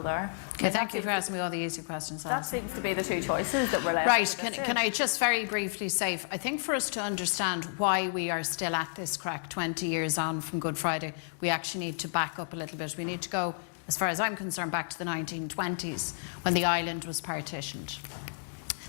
there? Okay, thank you for asking me all the easy questions, That Alison. seems to be the two choices that we're left Right, with. can I just very briefly say, I think for us to understand why we are still at this crack 20 years on from Good Friday, we actually need to back up a little bit. We need to go, as far as I'm concerned, back to the 1920s when the island was partitioned.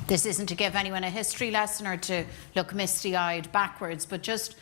This isn't to give anyone a history lesson or to look misty-eyed backwards, but just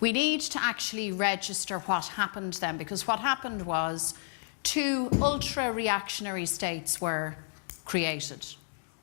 we need to actually register what happened then, because what happened was two ultra-reactionary states were created.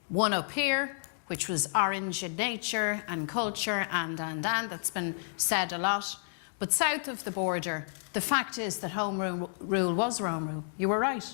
One up here, which was orange in nature and culture and that's been said a lot. But south of the border, the fact is that home rule was Rome rule. You were right.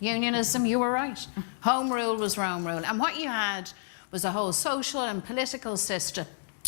Unionism, you were right. Home rule was Rome rule. And what you had was a whole social and political system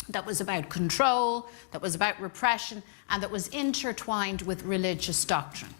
that was about control, that was about repression, and that was intertwined with religious doctrine.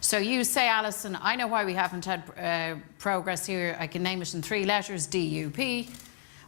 So you say, Alison, I know why we haven't had progress here. I can name it in 3 letters, DUP.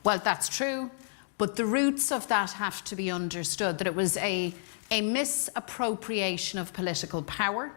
Well, that's true, but the roots of that have to be understood, that it was a misappropriation of political power.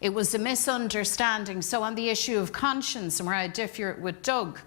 It was a misunderstanding. So on the issue of conscience, and where I differ with Doug,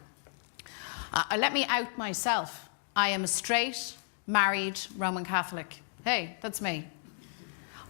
let me out myself. I am a straight, married Roman Catholic. Hey, that's me.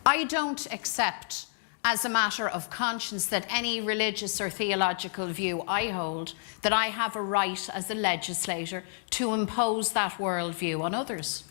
I don't accept, as a matter of conscience, that any religious or theological view I hold, that I have a right as a legislator to impose that worldview on others.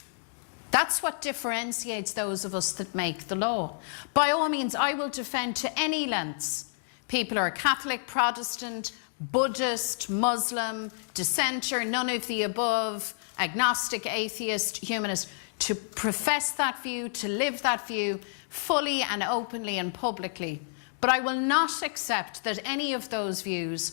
That's what differentiates those of us that make the law. By all means, I will defend to any lengths people who are Catholic, Protestant, Buddhist, Muslim, dissenter, none of the above, agnostic, atheist, humanist, to profess that view, to live that view fully and openly and publicly. But I will not accept that any of those views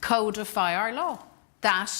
codify our law. That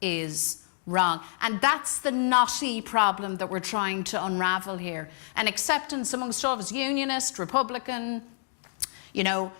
is wrong. And that's the knotty problem that we're trying to unravel here. An acceptance amongst all of us, unionist, Republican,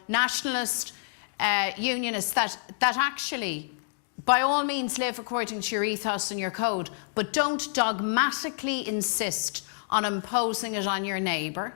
nationalist, unionist, that actually, by all means, live according to your ethos and your code, but don't dogmatically insist on imposing it on your neighbour.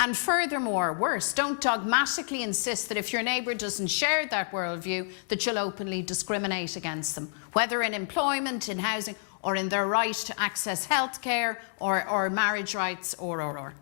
And furthermore, worse, don't dogmatically insist that if your neighbour doesn't share that worldview, that you'll openly discriminate against them, whether in employment, in housing, or in their right to access healthcare or marriage rights or.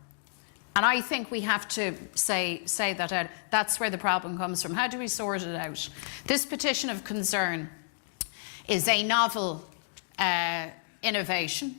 And I think we have to say that out. That's where the problem comes from. How do we sort it out? This petition of concern is a novel innovation.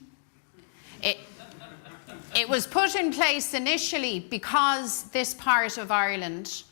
It was put in place initially because this part of Ireland,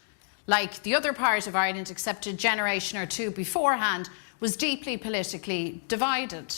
like the other part of Ireland except a generation or two beforehand, was deeply politically divided.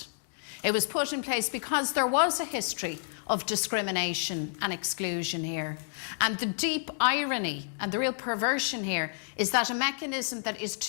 It was put in place because there was a history of discrimination and exclusion here. And the deep irony and the real perversion here is that a mechanism that is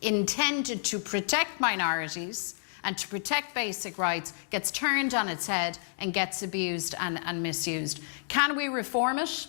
intended to protect minorities and to protect basic rights gets turned on its head and gets abused and misused. Can we reform it?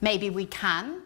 Maybe we can.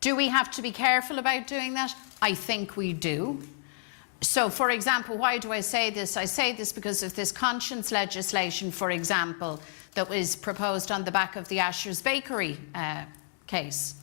Do we have to be careful about doing that? I think we do. So, for example, why do I say this? I say this because of this conscience legislation, for example, that was proposed on the back of the Asher's Bakery case.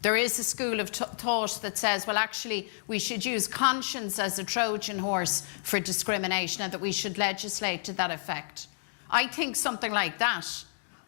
There is a school of thought that says, well, actually, we should use conscience as a Trojan horse for discrimination and that we should legislate to that effect. I think something like that,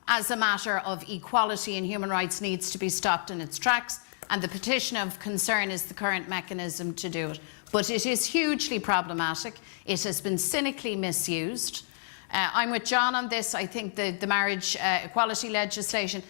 as a matter of equality and human rights, needs to be stopped in its tracks, and the petition of concern is the current mechanism to do it. But it is hugely problematic. It has been cynically misused. I'm with John on this. I think the marriage equality legislation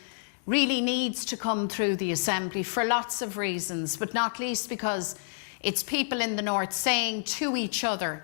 really needs to come through the Assembly for lots of reasons, but not least because it's people in the North saying to each other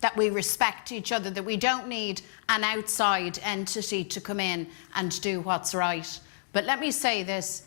that we respect each other, that we don't need an outside entity to come in and do what's right. But let me say this,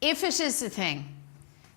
if it is a thing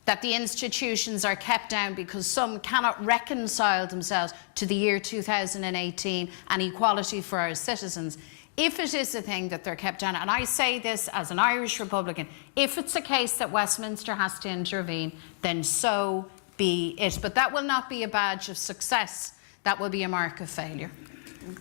that the institutions are kept down because some cannot reconcile themselves to the year 2018 and equality for our citizens, if it is a thing that they're kept down, and I say this as an Irish Republican, if it's a case that Westminster has to intervene, then so be it. But that will not be a badge of success. That will be a mark of failure.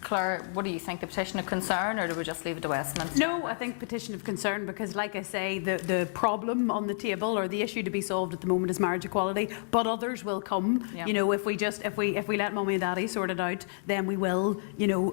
Claire, what do you think? The petition of concern, or do we just leave it to Westminster? No, I think petition of concern because, like I say, the problem on the table or the issue to be solved at the moment is marriage equality, but others will come. Yeah. If we let mummy and daddy sort it out, then we will,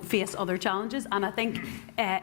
face other challenges. And I think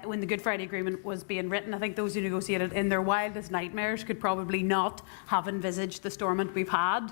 when the Good Friday Agreement was being written, I think those who negotiated in their wildest nightmares could probably not have envisaged the stormont we've had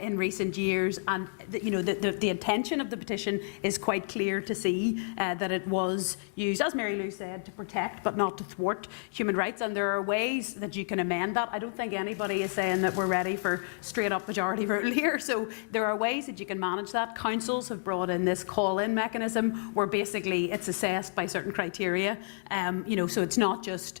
in recent years. And the intention of the petition is quite clear to see. That it was used, as Mary Lou said, to protect but not to thwart human rights, and there are ways that you can amend that. I don't think anybody is saying that we're ready for straight up majority rule here, so there are ways that you can manage that. Councils have brought in this call-in mechanism where basically it's assessed by certain criteria, so it's not just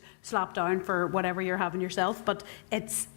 slapped down for whatever you're having yourself, but it's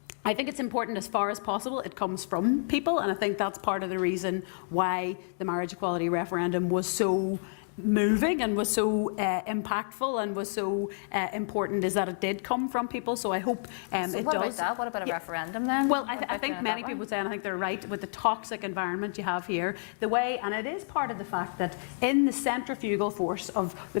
I think it's important as far as possible it comes from people, and I think that's part of the reason why the marriage equality referendum was so moving and was so impactful and was so important, is that it did come from people. So I hope so it what does. About that? What about a referendum then? Well, I think many people say, and I think they're right, with the toxic environment you have here, the way, and it is part of the fact that in the centrifugal force of the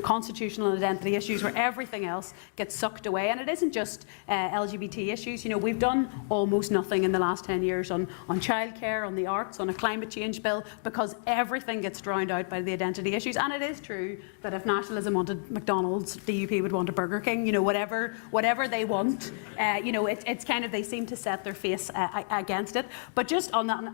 constitutional identity issues where everything else gets sucked away, and it isn't just LGBT issues. We've done almost nothing in the last 10 years on childcare, on the arts, on a climate change bill, because everything gets drowned out by the identity issues. And it is true that if nationalism wanted McDonald's, DUP would want a Burger King, whatever they want, it's kind of, they seem to set their face against it. But just on that, and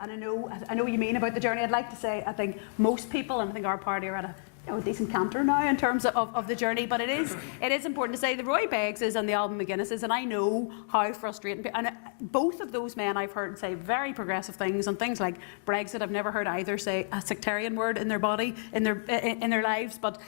I know what you mean about the journey, I'd like to say, I think most people, and I think our party are at a a decent canter now in terms of the journey, but it is important to say the Roy Beggses and the Alban McGuinnesses, and I know how frustrating, and both of those men I've heard say very progressive things on things like Brexit. I've never heard either say a sectarian word in their body, in their lives, but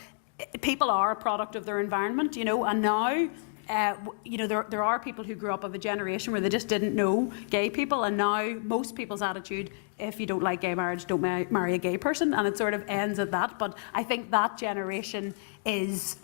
people are a product of their environment, and now there are people who grew up of a generation where they just didn't know gay people, and now most people's attitude, if you don't like gay marriage, don't marry a gay person, and it sort of ends at that. But I think that generation is,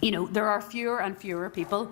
there are fewer and fewer people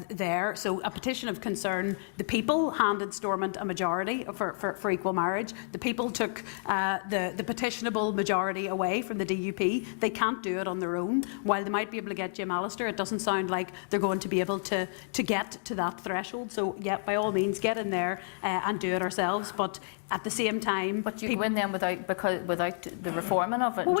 there. So a petition of concern, the people handed Stormont a majority for equal marriage. The people took the petitionable majority away from the DUP. They can't do it on their own. While they might be able to get Jim Allister, it doesn't sound like they're going to be able to get to that threshold. So yeah, by all means, get in there and do it ourselves. But at the same time, but you go in then without the reforming of it. Well,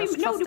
you go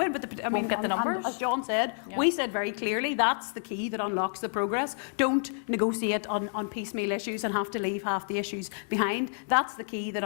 in with the. I mean, get the numbers. As John said, we said very clearly that's the key that unlocks the progress. Don't negotiate on piecemeal issues and have to leave half the issues behind. That's the key that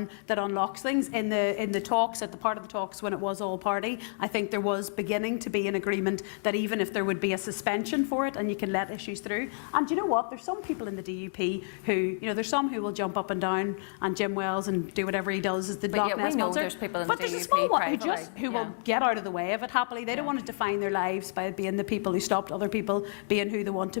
unlocks things. In the talks, at the part of the talks when it was all party, I think there was beginning to be an agreement that even if there would be a suspension for it and you can let issues through. And you know what? There's some people in the DUP who, there's some who will jump up and down and Jim Wells and do whatever he does as the Loch Ness Monster. There's people in but the there's DUP a small one who will get out of the way of it happily. They don't want to define their lives by being the people who stopped other people being who they want to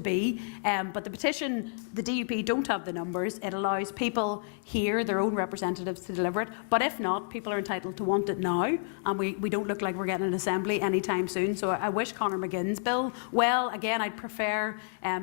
be. But the petition, the DUP don't have the numbers. It allows people here, their own representatives, to deliver it. But if not, people are entitled to want it now. And we don't look like we're getting an assembly anytime soon. So I wish Conor McGinn's bill well. Again, I'd prefer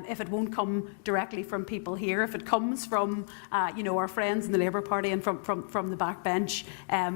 if it won't come directly from people here, if it comes from our friends in the Labour Party and from the backbench,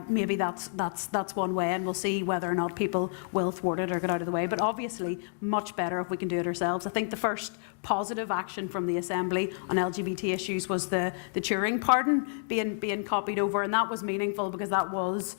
maybe that's one way, and we'll see whether or not people will thwart it or get out of the way. But obviously, much better if we can do it ourselves. I think the first positive action from the Assembly on LGBT issues was the Turing pardon being copied over, and that was meaningful because that was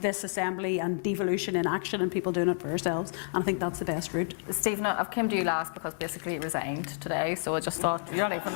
this Assembly and devolution in action and people doing it for ourselves. And I think that's the best route. Stephen, I've come to you last because basically he resigned today, so I just thought you're not even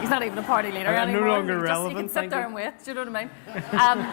he's not even a party leader anymore. No longer relevant. You can sit there and wait. Do you know what I mean?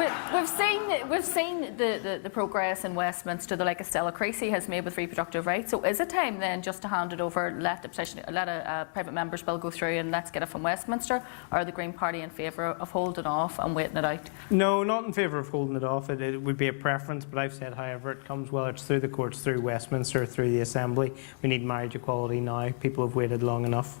We've seen the progress in Westminster that Estella Creasy has made with reproductive rights. So is it time then just to hand it over, let a private member's bill go through and let's get it from Westminster? Or are the Green Party in favour of holding off and waiting it out? No, not in favour of holding it off. It would be a preference, but I've said however it comes, whether it's through the courts, through Westminster, through the Assembly, we need marriage equality now. People have waited long enough,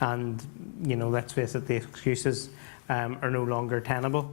and let's face it, the excuses are no longer tenable.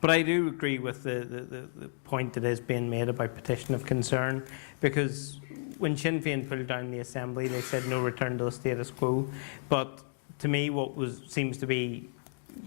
But I do agree with the point that is being made about petition of concern, because when Sinn Féin pulled down the Assembly, they said no return to the status quo. But to me, what seems to be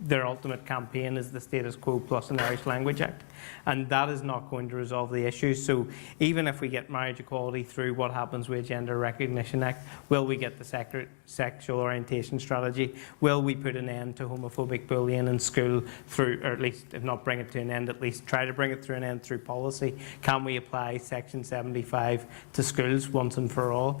their ultimate campaign is the status quo plus an Irish Language Act. And that is not going to resolve the issue. So even if we get marriage equality through, what happens with a Gender Recognition Act? Will we get the sexual orientation strategy? Will we put an end to homophobic bullying in school through, or at least, if not bring it to an end, at least try to bring it to an end through policy? Can we apply Section 75 to schools once and for all?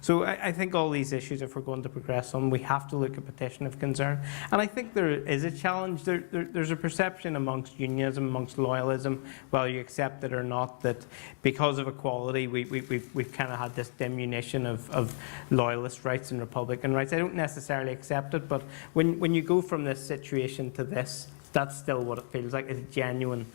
So I think all these issues, if we're going to progress on, we have to look at petition of concern. And I think there is a challenge. There's a perception amongst unionism, amongst loyalism, whether you accept it or not, that because of equality, we've kind of had this diminution of loyalist rights and Republican rights. I don't necessarily accept it, but when you go from this situation to this, that's still what it feels like, is a genuine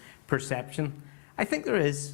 perception. I think there is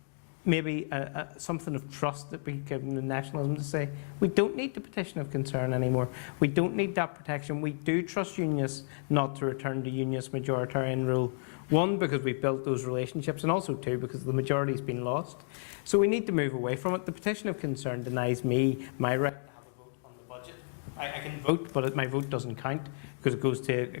maybe something of trust that we give in the nationalism to say, we don't need the petition of concern anymore. We don't need that protection. We do trust unionists not to return to unionist majoritarian rule. One, because we've built those relationships, and also two, because the majority's been lost. So we need to move away from it. The petition of concern denies me my right to have a vote on the budget. I can vote, but my vote doesn't count because it goes to a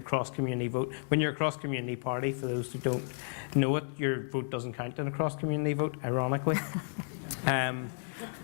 cross-community vote. When you're a cross-community party, for those who don't know it, your vote doesn't count in a cross-community vote, ironically.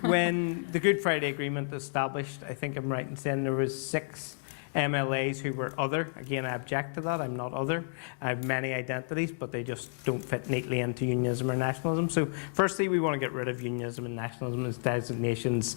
When the Good Friday Agreement established, I think I'm right in saying there was 6 MLAs who were other. Again, I object to that. I'm not other. I have many identities, but they just don't fit neatly into unionism or nationalism. So firstly, we want to get rid of unionism and nationalism as designations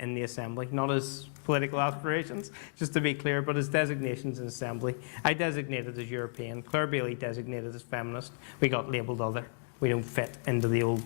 in the Assembly, not as political aspirations, just to be clear, but his designations in Assembly. I designated as European, Claire Bailey designated as feminist. We got labelled other. We don't fit into the old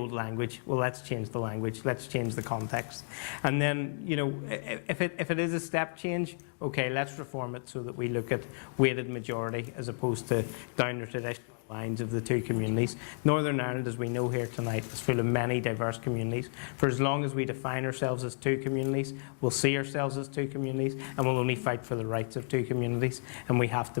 language. Well, let's change the language. Let's change the context. And then, you know, if it is a step change, okay, let's reform it so that we look at weighted majority as opposed to down the traditional lines of the two communities. Northern Ireland, as we know here tonight, is full of many diverse communities. For as long as we define ourselves as two communities, we'll see ourselves as two communities, and we'll only fight for the rights of two communities, and we have to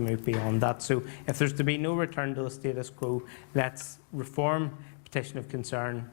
move beyond that. So if there's to be no return to the status quo, let's reform petition of concern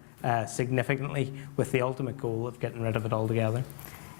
significantly with the ultimate goal of getting rid of it altogether.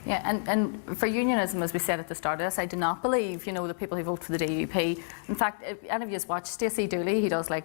Yeah, and for unionism, as we said at the start of this, I do not believe, you know, the people who vote for the DUP. In fact, if any of you have watched Stacey Dooley, he does like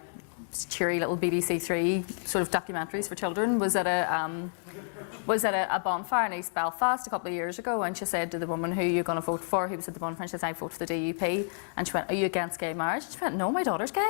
cheery little BBC Three sort of documentaries for children, was at a bonfire in East Belfast a couple of years ago, and she said to the woman, who are you going to vote for? Who was at the bonfire, and she said, I vote for the DUP. And she went, are you against gay marriage? She went, no, my daughter's gay.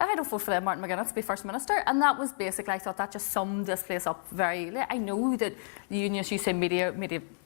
I don't vote for them, Martin McGuinness to be First Minister. And that was basically, I thought that just summed this place up very. I know that the unionists, you say media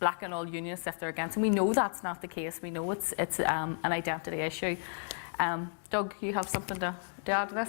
blacken all unionists if they're against, and we know that's not the case. We know it's an identity issue. Doug, you have something to add to this?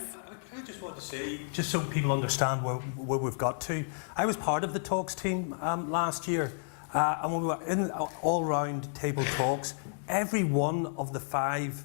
I just want to say, just so people understand where we've got to, I was part of the talks team last year, and when we were in all-round table talks, every one of the 5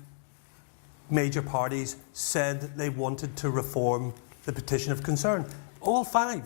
major parties said they wanted to reform the petition of concern. All 5.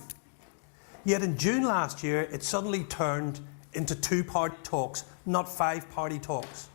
Yet in June last year, it suddenly turned into 2-party talks, not 5-party talks.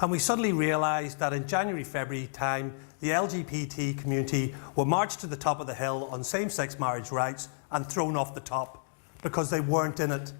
And we suddenly realised that in January, February time, the LGBT community were marched to the top of the hill on same-sex marriage rights and thrown off the top because they weren't in it.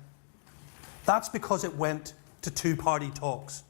That's because it went to 2-party talks.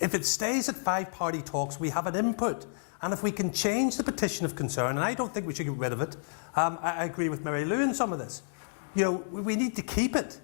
If it stays at 5-party talks, we have an input. And if we can change the petition of concern, and I don't think we should get rid of it, I agree with Mary Lou in some of this. You know, we need to keep it.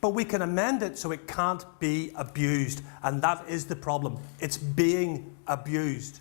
But we can amend it so it can't be abused. And that is the problem. It's being abused.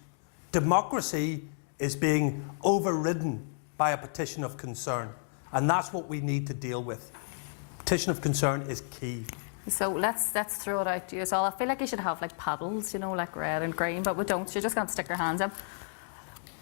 Democracy is being overridden by a petition of concern. And that's what we need to deal with. Petition of concern is key. So let's throw it out to you all. I feel like you should have like paddles, you know, like red and green, but we don't. You just can't stick your hands up.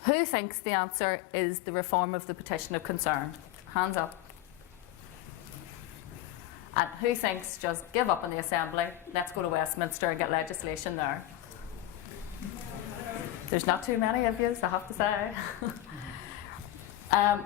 Who thinks the answer is the reform of the petition of concern? Hands up. And who thinks just give up on the Assembly, let's go to Westminster and get legislation there? There's not too many of you, I have to say.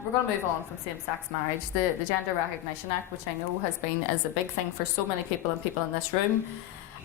We're going to move on from same-sex marriage. The Gender Recognition Act, which I know is a big thing for so many people and people in this room.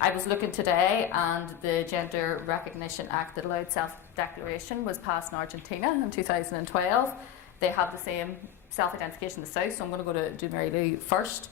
I was looking today, and the Gender Recognition Act that allowed self-declaration was passed in Argentina in 2012. They have the same self-identification in the South, so I'm going to go to Mary Lou first.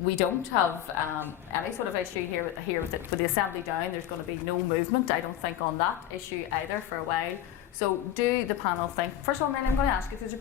We don't have any sort of issue here with it. With the Assembly down, there's going to be no movement, I don't think, on that issue either for a while. So do the panel think, first of all, Mary, I'm going to ask you, because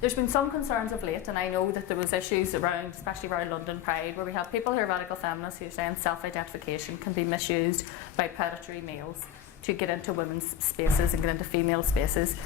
there's been some concerns of late, and I know that there was issues around, especially around London Pride, where we have people who are radical feminists who are saying self-identification can be misused by predatory males to get into women's spaces and get into female spaces.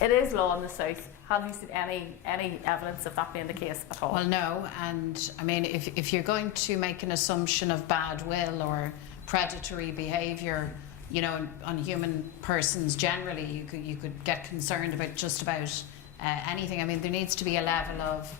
It is law in the South. Have you seen any evidence of that being the case at all? Well, no, and I mean, if you're going to make an assumption of bad will or predatory behaviour, you know, on human persons generally, you could get concerned about just about anything. I mean, there needs to be a level of,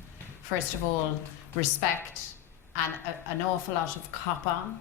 first of all, respect and an awful lot of cop-on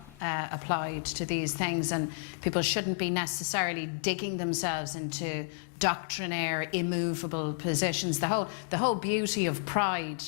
applied to these things, and people shouldn't be necessarily digging themselves into doctrinaire, immovable positions. The whole beauty of Pride,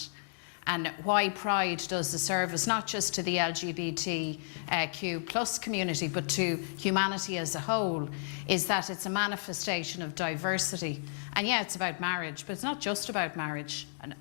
and why Pride does the service not just to the LGBTQ plus community but to humanity as a whole, is that it's a manifestation of diversity. And yeah, it's about marriage, but it's not just about marriage. And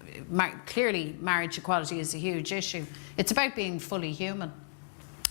clearly marriage equality is a huge issue. It's about being fully human,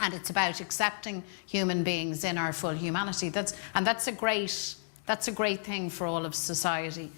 and it's about accepting human beings in our full humanity. That's a great thing for all of society.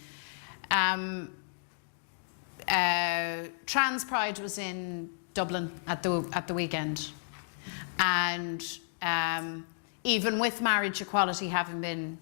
Trans Pride was in Dublin at the weekend, and even with marriage equality having been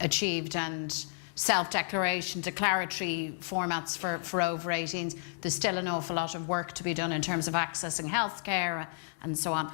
achieved and self-declaration, declaratory formats for over 18s. There's still an awful lot of work to be done in terms of accessing healthcare and so on.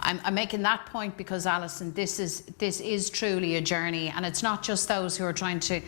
I'm making that point because, Alison, this is truly a journey, and it's not just those who are trying to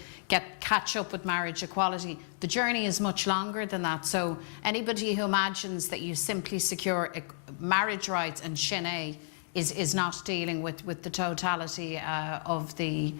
catch up with marriage equality. The journey is much longer than that. So anybody who imagines that you simply secure marriage rights and Sinn Féin is not dealing with the totality of the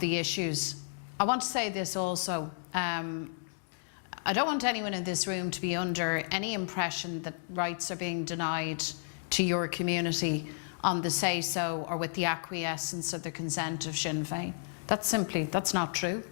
issues. I want to say this also. I don't want anyone in this room to be under any impression that rights are being denied to your community on the say-so or with the acquiescence of the consent of Sinn Féin. That's not true.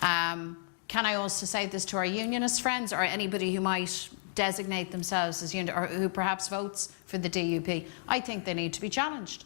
Can I also say this to our unionist friends or anybody who might designate themselves as union or who perhaps votes for the DUP? I think they need to be challenged.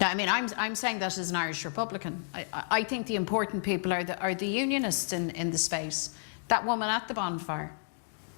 Now, I mean, I'm saying that as an Irish Republican. I think the important people are the unionists in the space. That woman at the bonfire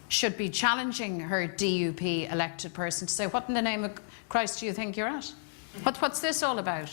should be challenging her DUP elected person to say, what in the name of Christ do you think you're at? What's this all about?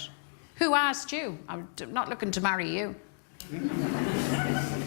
Who asked you? I'm not looking to marry you.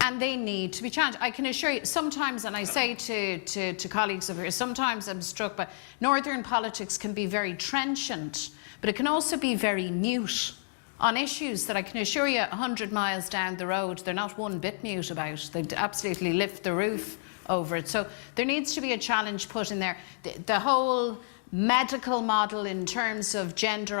And they need to be challenged. I can assure you, sometimes, and I say to colleagues over here, sometimes I'm struck by northern politics can be very trenchant, but it can also be very mute on issues that I can assure you 100 miles down the road, they're not one bit mute about. They absolutely lift the roof over it. So there needs to be a challenge put in there. The whole medical model in terms of gender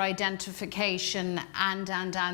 identification and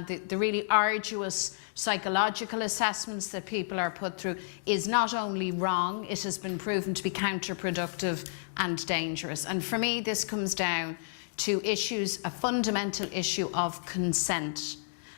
the really arduous psychological assessments that people are put through is not only wrong, it has been proven to be counterproductive and dangerous. And for me, this comes down to issues, a fundamental issue of consent.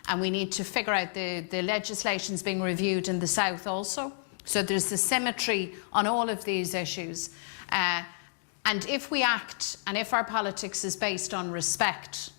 And we need to figure out the legislation's being reviewed in the South also. So there's the symmetry on all of these issues. And if we act, and if our politics is based on respect,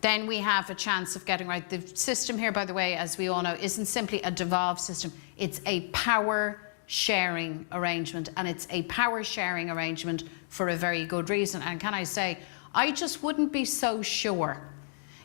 then we have a chance of getting right. The system here, by the way, as we all know, isn't simply a devolved system. It's a power sharing arrangement, and it's a power sharing arrangement for a very good reason. And can I say, I just wouldn't be so sure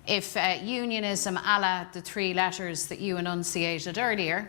if unionism, a la the three letters that you enunciated earlier,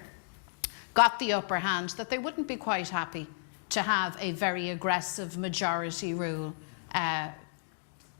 got the upper hand, that they wouldn't be quite happy to have a very aggressive majority rule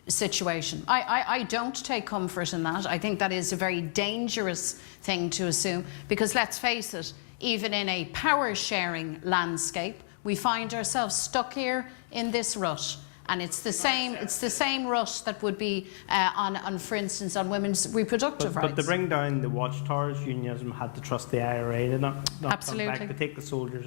situation. I don't take comfort in that. I think that is a very dangerous thing to assume, because let's face it, even in a power sharing landscape, we find ourselves stuck here in this rut. And it's the same rut that would be on, for instance, on women's reproductive rights. But to bring down the watchtowers, unionism had to trust the IRA to not Absolutely. come back, to take the soldiers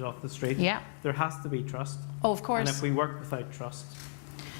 off the street. Yeah. There has to be trust. Oh, of course. And if we work without trust,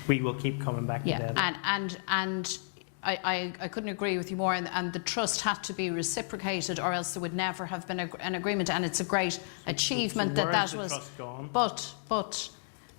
we will keep coming back to dead. And I couldn't agree with you more. And the trust had to be reciprocated, or else there would never have been an agreement. And it's a great achievement so that was. Trust gone? But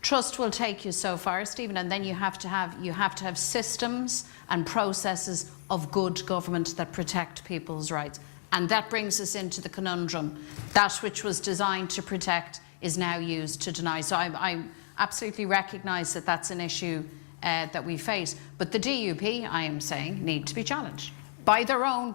trust will take you so far, Stephen, and then you have to have systems and processes of good government that protect people's rights. And that brings us into the conundrum. That which was designed to protect is now used to deny. So I absolutely recognise that that's an issue that we face. But the DUP, I am saying, need to be challenged by their own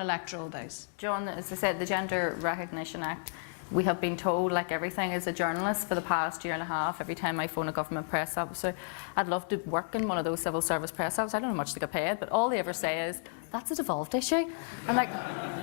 electoral base. John, as I said, the Gender Recognition Act, we have been told, like everything, as a journalist for the past year and a half, every time I phone a government press officer, I'd love to work in one of those civil service press offices. I don't know how much they get paid, but all they ever say is, that's a devolved issue. I'm like,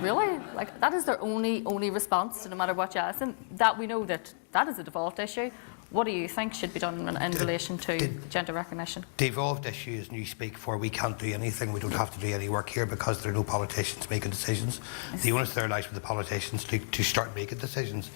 really? Like, that is their only response to no matter what you ask them, that we know that is a devolved issue. What do you think should be done in relation to gender recognition? Devolved issues, and you speak for, we can't do anything, we don't have to do any work here because there are no politicians making decisions. Yes. The onus there lies with the politicians to start making decisions.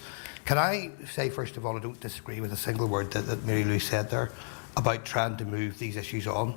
Can I say, first of all, I don't disagree with a single word that Mary Lou said there about trying to move these issues on.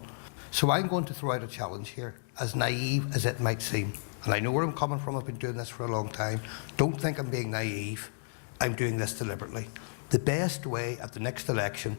So I'm going to throw out a challenge here, as naive as it might seem. And I know where I'm coming from, I've been doing this for a long time. Don't think I'm being naive, I'm doing this deliberately. The best way at the next election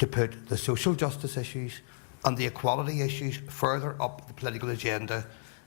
to put the social justice issues and the equality issues further up the political agenda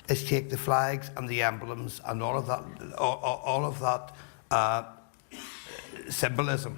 is take the flags and the emblems and all of that symbolism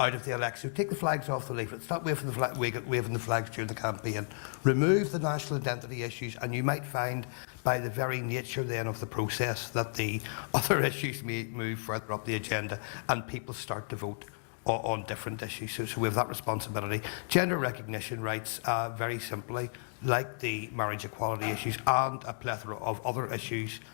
out of the election. Take the flags off the leaflet. Stop waving the flags during the campaign. Remove the national identity issues, and you might find by the very nature then of the process that the other issues may move further up the agenda and people start to vote on different issues. So we have that responsibility. Gender recognition rights, very simply, like the marriage equality issues and a plethora of other issues,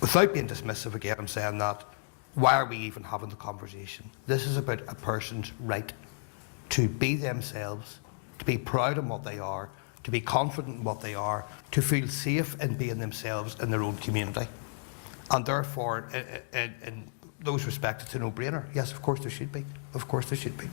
without being dismissive again, I'm saying that, why are we even having the conversation? This is about a person's right to be themselves, to be proud of what they are, to be confident in what they are, to feel safe in being themselves in their own community. And therefore, in those respects, it's a no-brainer. Yes, of course there should be. Of course there should be.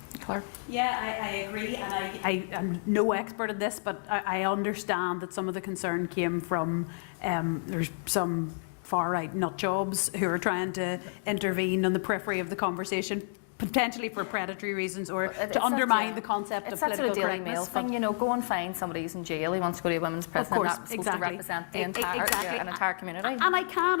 Claire? Yeah, I agree, and I am no expert at this, but I understand that some of the concern came from there's some far-right nutjobs who are trying to intervene on the periphery of the conversation, potentially for predatory reasons or to undermine the concept of political Daily correctness. Mail thing, you know, go and find somebody who's in jail who wants to go to a women's prison, course, and that's supposed exactly. to represent the entire, an entire community. And I can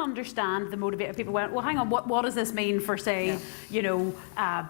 understand the motivated people went, well, hang on, what does this mean for, say, you know,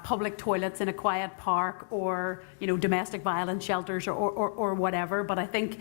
public toilets in a quiet park, or, you know, domestic violence shelters, or whatever. But I think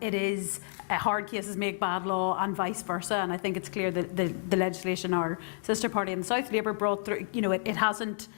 it is hard cases make bad law and vice versa. And I think it's clear that the legislation our sister party in the South, Labour, brought through, you know, it hasn't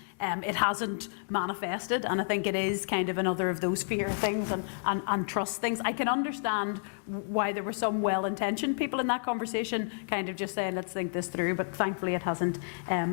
manifested, and I think it is kind of another of those fear things and trust things. I can understand why there were some well-intentioned people in that conversation kind of just saying, let's think this through, but thankfully it hasn't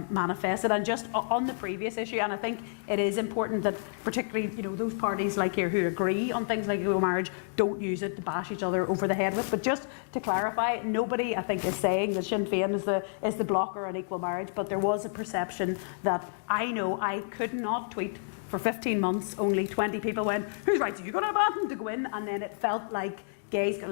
manifested. And just on the previous issue, and I think it is important that particularly, you know, those parties like here who agree on things like equal marriage don't use it to bash each other over the head with. But just to clarify, nobody, I think, is saying that Sinn Féin is the blocker on equal marriage, but there was a perception that I know I could not tweet for 15 months, only 20 people went, whose rights are you going to abandon to go in? And then it felt like gays got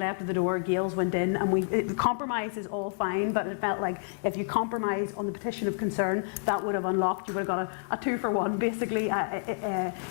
left at the door, Gales went in, and the compromise is all fine, but it felt like if you compromise on the petition of concern, that would have unlocked, you would have got a 2-for-1 basically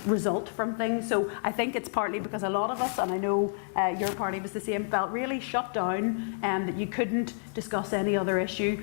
result from things. So I think it's partly because a lot of us, and I know your party was the same, felt really shut down, and that you couldn't discuss any other issue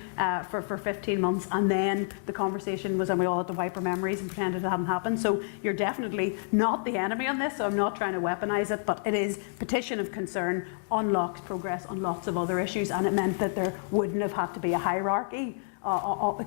for 15 months, and then the conversation was, and we all had to wipe our memories and pretend it hadn't happened. So you're definitely not the enemy on this, so I'm not trying to weaponise it, but it is petition of concern unlocked progress on lots of other issues, and it meant that there wouldn't have had to be a hierarchy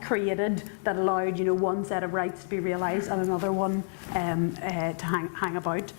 created that allowed, you know, one set of rights to be realised and another one to hang about.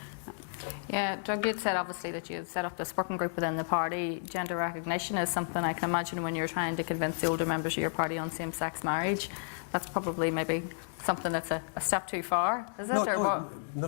Yeah, Doug, you'd said obviously that you had set up this working group within the party. Gender recognition is something I can imagine when you're trying to convince the older members of your party on same-sex marriage. That's probably maybe something that's a step too far, is it?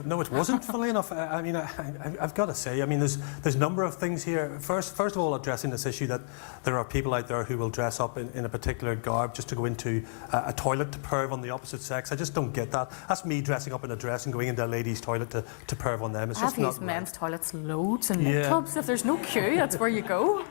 No, it wasn't, funnily enough. I mean, I've got to say, I mean, there's a number of things here. First of all, addressing this issue that there are people out there who will dress up in a particular garb just to go into a toilet to perv on the opposite sex. I just don't get that. That's me dressing up in a dress and going into a ladies' toilet to perv on them. It's just not right. I've used men's toilets loads in nightclubs. If there's no queue, that's where you go.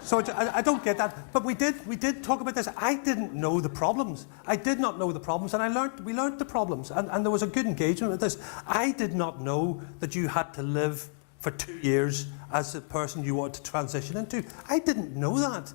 So I don't get that, but we did talk about this. I didn't know the problems. I did not know the problems, and we learned the problems, and there was a good engagement with this. I did not know that you had to live for 2 years as the person you wanted to transition into. I didn't know that.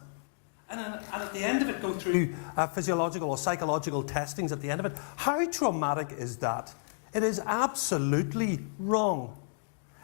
And at the end of it, go through physiological or psychological testings at the end of it. How traumatic is that? It is absolutely wrong.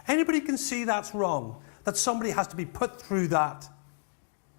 Anybody can see that's wrong, that somebody has to be put through that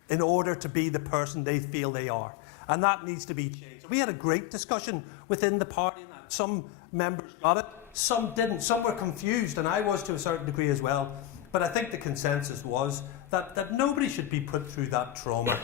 in order to be the person they feel they are. And that needs to be changed. We had a great discussion within the party. Some members got it, some didn't. Some were confused, and I was to a certain degree as well. But I think the consensus was that nobody should be put through that trauma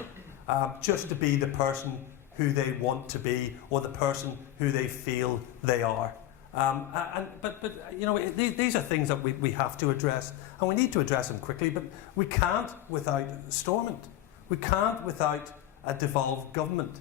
just to be the person who they want to be or the person who they feel they are. But you know, these are things that we have to address, and we need to address them quickly, but we can't without Stormont. We can't without a devolved government.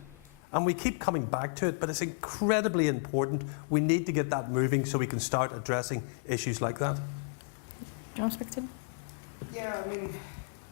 And we keep coming back to it, but it's incredibly important. We need to get that moving so we can start addressing issues like that. Do you want to speak to him? Yeah, I mean,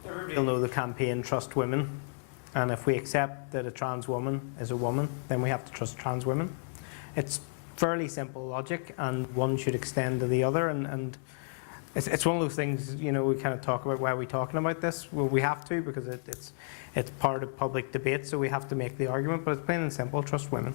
everybody will know the campaign Trust Women. And if we accept that a trans woman is a woman, then we have to trust trans women. It's fairly simple logic, and one should extend to the other. And it's one of those things, you know, we kind of talk about, why are we talking about this? Well, we have to, because it's part of public debate, so we have to make the argument, but it's plain and simple, trust women.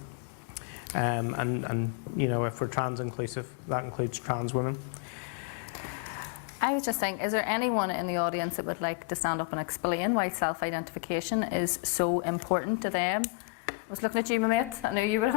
And you know, if we're trans inclusive, that includes trans women. I was just saying, is there anyone in the audience that would like to stand up and explain why self-identification is so important to them? I was looking at you, my mate. I knew you would.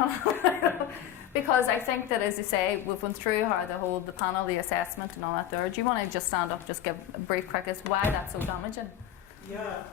Because I think that, as you say, we've went through how the panel, the assessment and all that there. Do you want to just stand up, just give a brief quick as why that's so damaging? Yeah,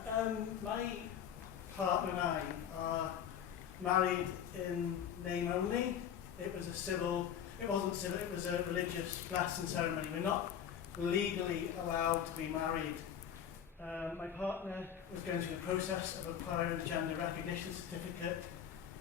my partner and I are married in name only. It was it wasn't civil, it was a religious blessing ceremony. We're not legally allowed to be married. My partner was going through the process of acquiring a gender recognition certificate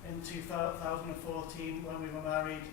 in 2014 when we were married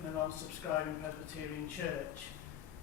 in a non-subscribing Presbyterian church.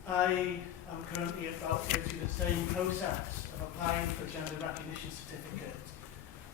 I am currently about to go through the same process of applying for a gender recognition certificate.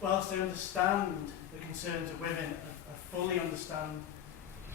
Whilst I understand the concerns of women, I fully understand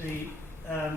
the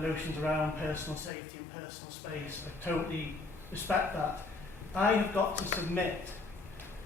notions around personal safety and personal space. I totally respect that. I have got to submit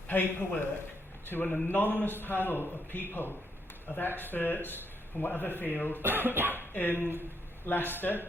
paperwork to an anonymous panel of people, of experts from whatever field in Leicester.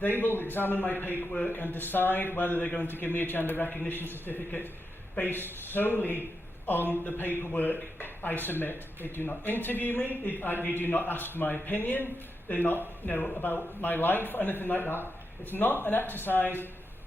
They will examine my paperwork and decide whether they're going to give me a gender recognition certificate based solely on the paperwork I submit. They do not interview me, they do not ask my opinion, they're not about my life or anything like that. It's not an exercise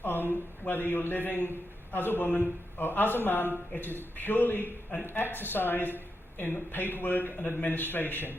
on whether you're living as a woman or as a man. It is purely an exercise in paperwork and administration.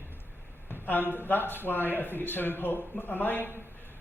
And that's why I think it's so important.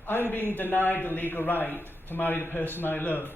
I'm being denied the legal right to marry the person I love,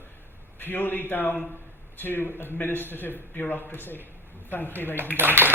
purely down to administrative bureaucracy. Thank you, ladies and gentlemen.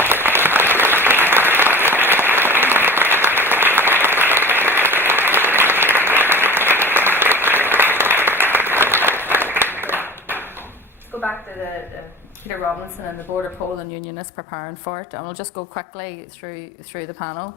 Go back to the Peter Robinson and the border poll and unionists preparing for it, and we'll just go quickly through the panel.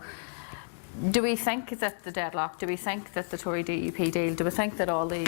Do we think that the deadlock, do we think that the Tory DUP deal, do we think that all these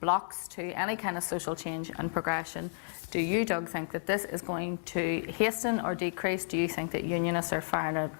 blocks to any kind of social change and progression, do you, Doug, think that this is going to hasten or decrease? Do you think that unionists are firing a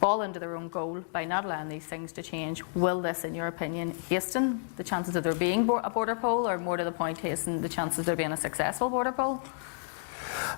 ball into their own goal by not allowing these things to change? Will this, in your opinion, hasten the chances of there being a border poll, or more to the point, hasten the chances of there being a successful border poll?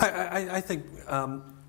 I think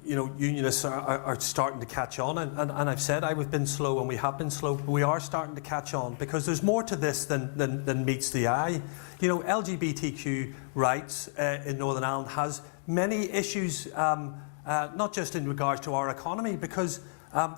unionists are starting to catch on, and I've said I've been slow and we have been slow, but we are starting to catch on because there's more to this than meets the eye. LGBTQ rights in Northern Ireland has many issues, not just in regards to our economy, because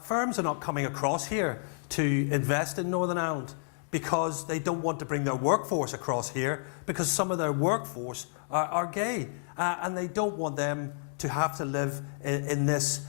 firms are not coming across here to invest in Northern Ireland because they don't want to bring their workforce across here because some of their workforce are gay, and they don't want them to have to live in this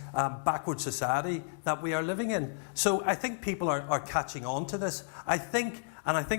backward society that we are living in. So I think people are catching on to this. I think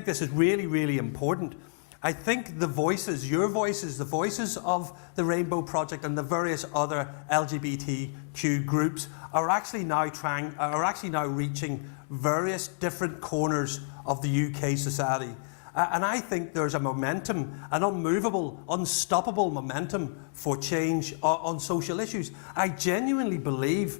this is really, really important. I think the voices, your voices, the voices of the Rainbow Project and the various other LGBTQ groups are actually now reaching various different corners of the UK society. And I think there's a momentum, an unmovable, unstoppable momentum for change on social issues. I genuinely believe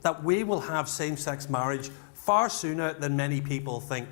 that we will have same-sex marriage far sooner than many people think.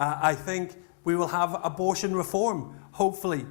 I think we will have abortion reform, hopefully,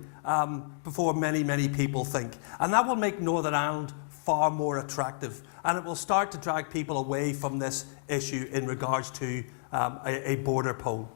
before many, many people think. And that will make Northern Ireland far more attractive. And it will start to drag people away from this issue in regards to a border poll.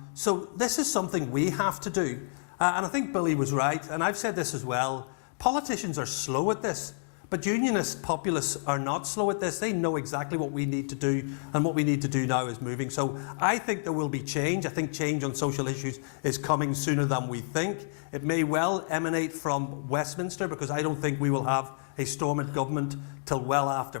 So this is something we have to do. And I think Billy was right, and I've said this as well. Politicians are slow at this, but unionist populists are not slow at this. They know exactly what we need to do, and what we need to do now is moving. So I think there will be change. I think change on social issues is coming sooner than we think. It may well emanate from Westminster, because I don't think we will have a Stormont government till well after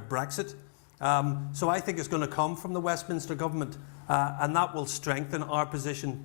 Brexit. So I think it's going to come from the Westminster government, and that will strengthen our position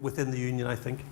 within the union, I think.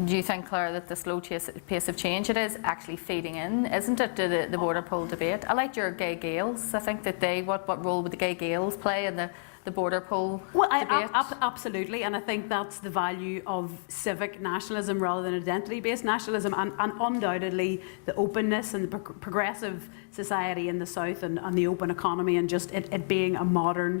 Do you think, Claire, that the slow pace of change it is actually feeding in, isn't it, to the border poll debate? I liked your gay Gaels. I think that what role would the gay Gaels play in the border poll Well, debate. absolutely, and I think that's the value of civic nationalism rather than identity-based nationalism, and undoubtedly the openness and the progressive society in the South and the open economy and just it being a modern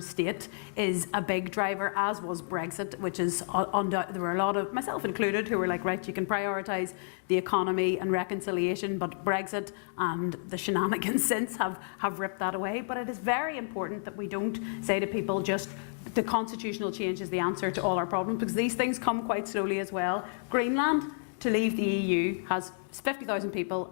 state is a big driver, as was Brexit, which is there were a lot of, myself included, who were like, right, you can prioritise the economy and reconciliation, but Brexit and the shenanigans since have ripped that away. But it is very important that we don't say to people just the constitutional change is the answer to all our problems, because these things come quite slowly as well. Greenland, to leave the EU, has 50,000 people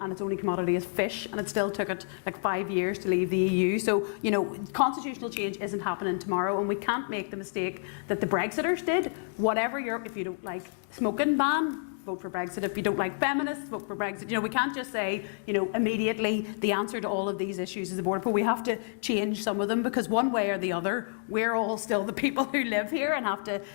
and its only commodity is fish, and it still took it like 5 years to leave the EU. So, you know, constitutional change isn't happening tomorrow, and we can't make the mistake that the Brexiters did. Whatever if you don't like smoking ban, vote for Brexit. If you don't like feminists, vote for Brexit. You know, we can't just say, you know, immediately the answer to all of these issues is the border poll. We have to change some of them, because one way or the other, we're all still the people who live here and have to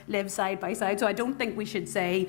live side by side. So I don't think we should say,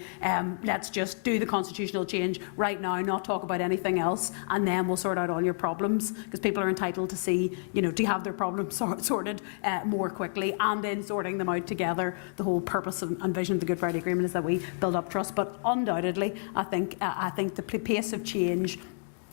let's just do the constitutional change right now, not talk about anything else, and then we'll sort out all your problems, because people are entitled to see, you know, to have their problems sorted more quickly, and in sorting them out together. The whole purpose and vision of the Good Friday Agreement is that we build up trust. But undoubtedly, I think the pace of change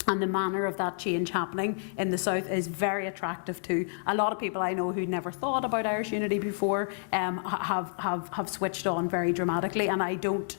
and the manner of that change happening in the South is very attractive to a lot of people I know who never thought about Irish unity before, have switched on very dramatically. And I don't,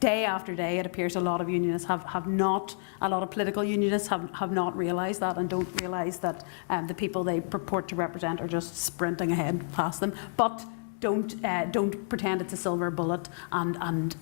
day after day, it appears a lot of unionists have not, a lot of political unionists have not realised that, and don't realise that the people they purport to represent are just sprinting ahead past them. But don't pretend it's a silver bullet and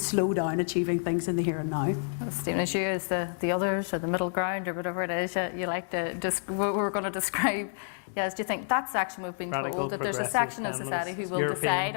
slow down achieving things in the here and now. Stephen, as you as the others or the middle ground or whatever it is you like to we're going to describe. Yes, do you think that section we've been Radical, told that there's a section of society who will European.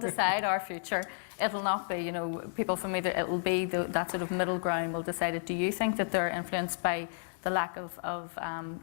decide our future? It'll not be, you know, people from either, it'll be that sort of middle ground will decide it. Do you think that they're influenced by the lack of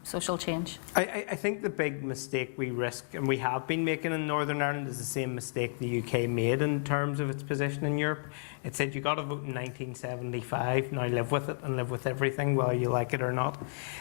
social change? I think the big mistake we risk, and we have been making in Northern Ireland, is the same mistake the UK made in terms of its position in Europe. It said you got to vote in 1975, now live with it and live with everything, whether you like it or not.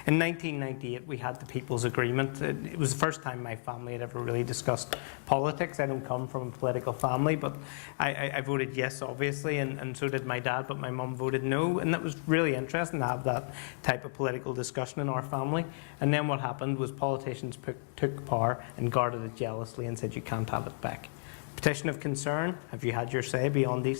In 1998, we had the People's Agreement. It was the first time my family had ever really discussed politics. I don't come from a political family, but I voted yes, obviously, and so did my dad, but my mum voted no, and that was really interesting to have that type of political discussion in our family. And then what happened was politicians took power and guarded it jealously and said you can't have it back. Petition of concern, have you had your say beyond these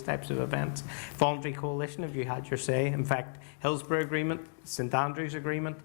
types of events? Voluntary coalition, have you had your say? In fact, Hillsborough Agreement, St Andrews Agreement,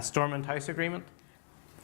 Stormont House Agreement,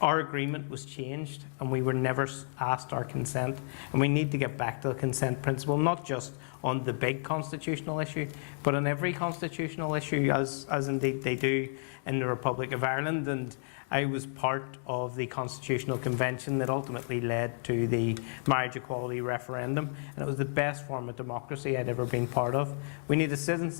our agreement was changed and we were never asked our consent. And we need to get back to the consent principle, not just on the big constitutional issue, but on every constitutional issue, as indeed they do in the Republic of Ireland. And I was part of the Constitutional Convention that ultimately led to the marriage equality referendum, and it was the best form of democracy I'd ever been part of. We need a Citizens'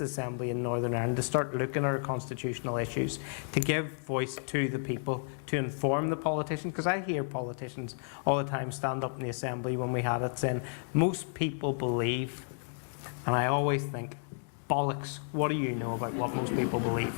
Assembly in Northern Ireland to start looking at our constitutional issues, to give voice to the people, to inform the politicians, because I hear politicians all the time stand up in the Assembly when we had it saying, most people believe, and I always think, bollocks, what do you know about what most people believe?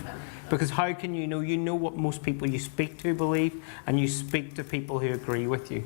Because how can you know? You know what most people you speak to believe, and you speak to people who agree with you.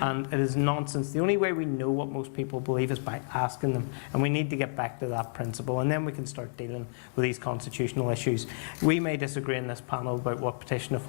And it is nonsense. The only way we know what most people believe is by asking them. And we need to get back to that principle, and then we can start dealing with these constitutional issues. We may disagree in this panel about what petition of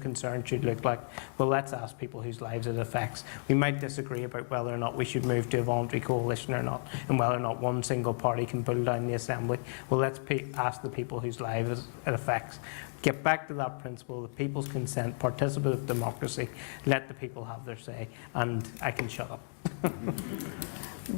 concern should look like. Well, let's ask people whose lives it affects. We might disagree about whether or not we should move to a voluntary coalition or not, and whether or not one single party can pull down the Assembly. Well, let's ask the people whose lives it affects. Get back to that principle, the people's consent, participative democracy. Let the people have their say, and I can shut up.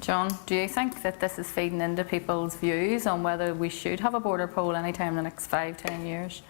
John, do you think that this is feeding into people's views on whether we should have a border poll anytime in the next 5-10 years?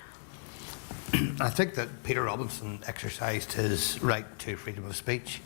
I think that Peter Robinson exercised his right to freedom of speech,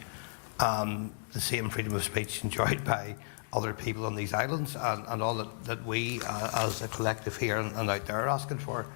the same freedom of speech enjoyed by other people on these islands, and all that we as a collective here and out there are asking for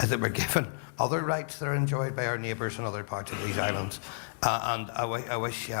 is that we're given other rights that are enjoyed by our neighbours in other parts of these islands. And I wish he'd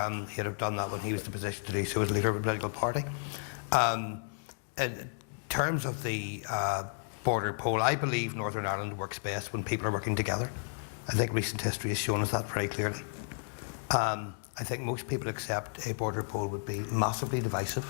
have done that when he was in the position to do so as leader of a political party. In terms of the border poll, I believe Northern Ireland works best when people are working together. I think recent history has shown us that very clearly. I think most people accept a border poll would be massively divisive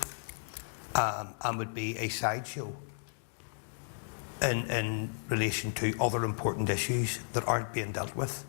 and would be a sideshow in relation to other important issues that aren't being dealt with,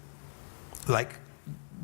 like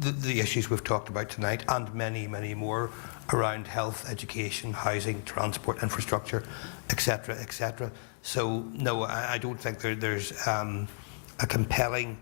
the issues we've talked about tonight and many, many more around health, education, housing, transport, infrastructure, etc., etc. So, no, I don't think there's a compelling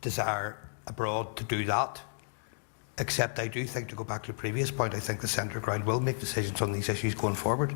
desire abroad to do that, except I do think, to go back to the previous point, I think the centre ground will make decisions on these issues going forward.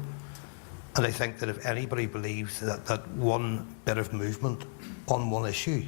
And I think that if anybody believes that one bit of movement on one issue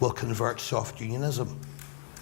will convert soft unionism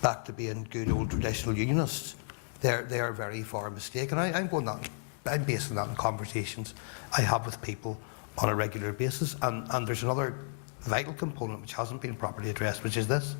back to being good old traditional unionists, they are very far mistaken. I'm basing that on conversations I have with people on a regular basis. And there's another vital component which hasn't been properly addressed, which is this: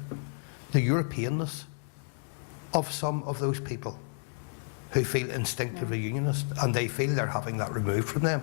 the Europeanness of some of those people who feel instinctively unionist, and they feel they're having that removed from them.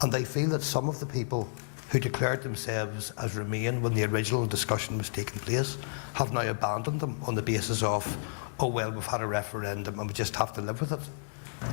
And they feel that some of the people who declared themselves as Remain when the original discussion was taking place have now abandoned them on the basis of, oh well, we've had a referendum and we just have to live with it.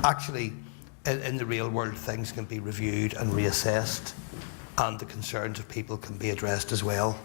Actually, in the real world, things can be reviewed and reassessed, and the concerns of people can be addressed as well.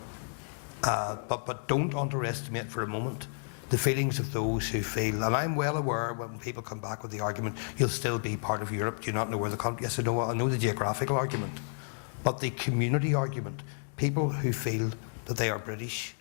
But don't underestimate for a moment the feelings of those who feel, and I'm well aware when people come back with the argument, you'll still be part of Europe, do you not know where the country? Yes, I know the geographical argument, but the community argument, people who feel that they are British,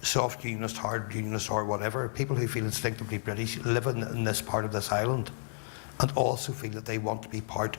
soft unionist, hard unionist, or whatever, people who feel instinctively British, live in this part of this island, and also feel that they want to be part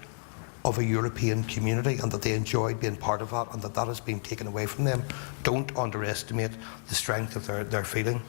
of a European community and that they enjoyed being part of that, and that has been taken away from them. Don't underestimate the strength of their feeling.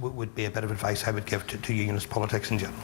Would be a bit of advice I would give to unionist politics in general.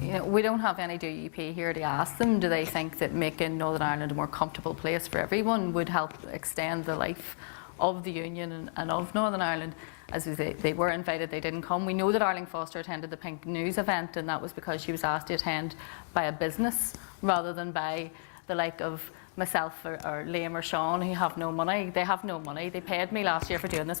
You know, we don't have any DUP here to ask them, do they think that making Northern Ireland a more comfortable place for everyone would help extend the life of the Union and of Northern Ireland? As they were invited, they didn't come. We know that Arlene Foster attended the Pink News event, and that was because she was asked to attend by a business rather than by the like of myself or Liam or Sean, who have no money. They have no money. They paid me last year for doing this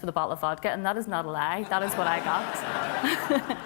with a bottle of vodka, and that is not a lie. That is what I got.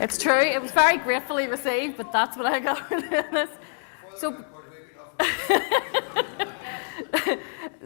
It's true. It was very gratefully received, but that's what I got for doing this.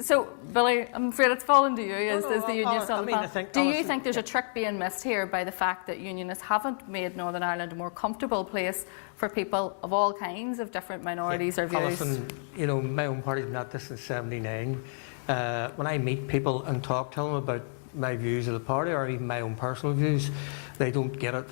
So, Billy, I'm afraid it's fallen to you as the unionists on the panel. Do you think there's a trick being missed here by the fact that unionists haven't made Northern Ireland a more comfortable place for people of all kinds of different minorities or views? Alison, you know, my own party's been at this since '79. When I meet people and tell them about my views of the party or even my own personal views, they don't get it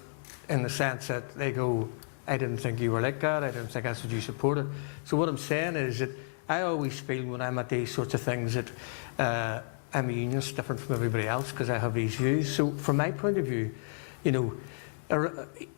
in the sense that they go, I didn't think you were like that, I didn't think that's what you supported. So what I'm saying is that I always feel when I'm at these sorts of things that I'm a unionist different from everybody else because I have these views. So from my point of view, you know,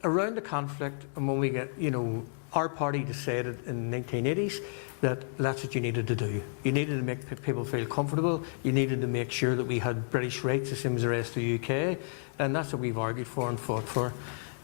around the conflict, and when we get, you know, our party decided in the 1980s that that's what you needed to do. You needed to make people feel comfortable. You needed to make sure that we had British rights the same as the rest of the UK, and that's what we've argued for and fought for.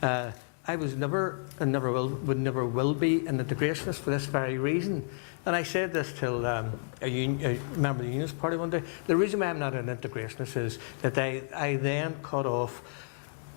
I was never and never will be an integrationist for this very reason. And I said this till a member of the Unionist Party one day. The reason why I'm not an integrationist is that I then cut off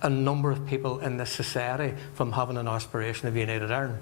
a number of people in this society from having an aspiration of United Ireland.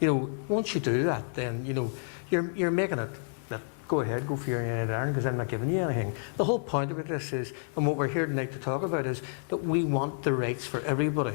You know, once you do that, then, you know, you're making it that go ahead, go for your United Ireland because I'm not giving you anything. The whole point of this is, and what we're here tonight to talk about is that we want the rights for everybody.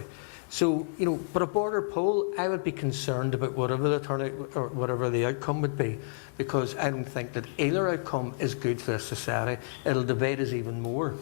So, you know, but a border poll, I would be concerned about whatever the turnout or whatever the outcome would be, because I don't think that either outcome is good for this society. It'll divide us even more.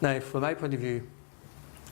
Now, from my point of view,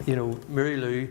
you know, Mary Lou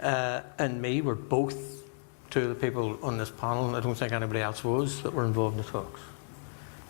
and me were both two of the people on this panel, and I don't think anybody else was, that were involved in the talks.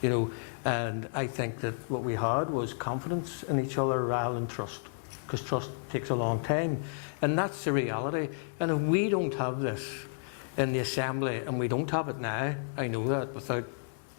You know, and I think that what we had was confidence in each other rather than trust, because trust takes a long time. And that's the reality. And if we don't have this in the Assembly, and we don't have it now, I know that without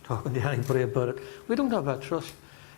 talking to anybody about it, we don't have that trust.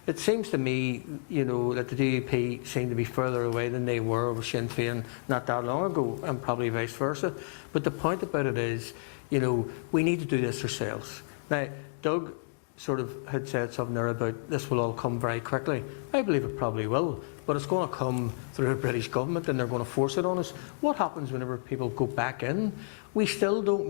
It seems to me, you know, that the DUP seem to be further away than they were with Sinn Féin not that long ago, and probably vice versa. But the point about it is, you know, we need to do this ourselves. Now, Doug sort of had said something there about this will all come very quickly. I believe it probably will, but it's going to come through the British government and they're going to force it on us. What happens whenever people go back in? We still don't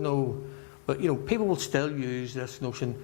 know, but people will still use this notion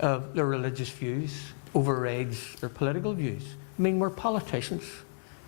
of their religious views overrides their political views. I mean, we're politicians.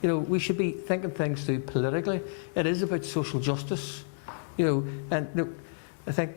We should be thinking things through politically. It is about social justice. And I think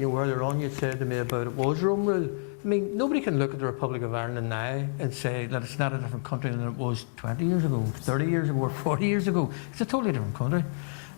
earlier on you said to me about it was Rome rule. I mean, nobody can look at the Republic of Ireland now and say that it's not a different country than it was 20 years ago, 30 years ago, or 40 years ago. It's a totally different country.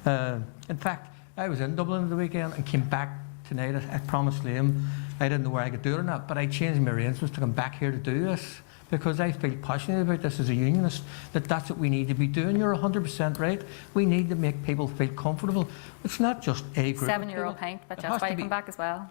In fact, I was in Dublin the weekend and came back tonight. I promised Liam I didn't know where I could do it or not, but I changed my arrangements to come back here to do this because I feel passionate about this as a unionist, that's what we need to be doing. You're 100% right. We need to make people feel comfortable. It's not just a group. 7-year-old pint, but that's why you come back as well.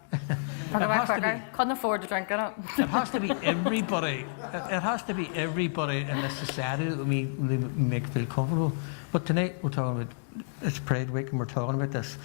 Couldn't afford to drink it. It has to be everybody. It has to be everybody in this society that we make feel comfortable. But tonight we're talking about, it's Pride Week and we're talking about this,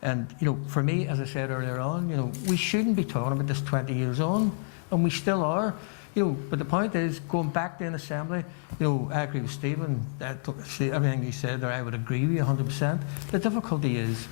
and for me, as I said earlier on, we shouldn't be talking about this 20 years on, and we still are. But the point is, going back to an assembly, I agree with Stephen. Everything he said there, I would agree with you 100%. The difficulty is,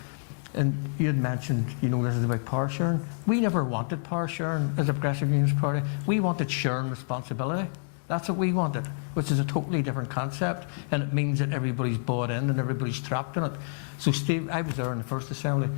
and you had mentioned, this is about power sharing. We never wanted power sharing as a Progressive Unionist Party. We wanted sharing responsibility. That's what we wanted, which is a totally different concept, and it means that everybody's bought in and everybody's trapped in it. So, Steve, I was there in the first assembly,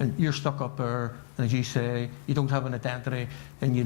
and you're stuck up there, and as you say, you don't have an identity, and you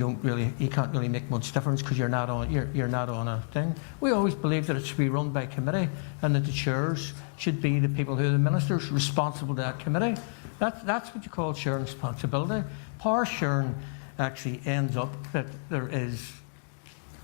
can't really make much difference because you're not on a thing. We always believed that it should be run by committee, and that the chairs should be the people who are the ministers responsible to that committee. That's what you call sharing responsibility. Power sharing actually ends up that there is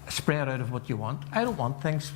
a spread out of what you want. I don't want things,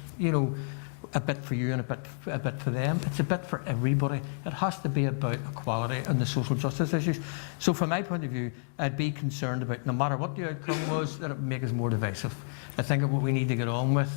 a bit for you and a bit for them. It's a bit for everybody. It has to be about equality and the social justice issues. So from my point of view, I'd be concerned about, no matter what the outcome was, that it would make us more divisive. I think that what we need to get on with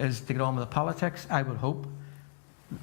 is to get on with the politics. I would hope,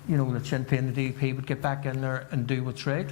that Sinn Féin and the DUP would get back in there and do what's right.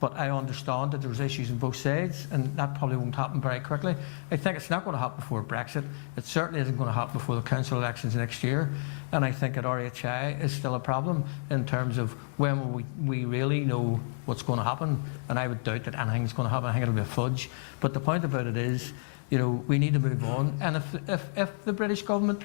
But I understand that there's issues on both sides, and that probably won't happen very quickly. I think it's not going to happen before Brexit. It certainly isn't going to happen before the council elections next year. And I think at RHI is still a problem in terms of when will we really know what's going to happen. And I would doubt that anything's going to happen. I think it'll be a fudge. But the point about it is, we need to move on. And if the British government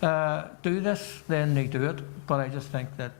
do this, then they do it. But I just think that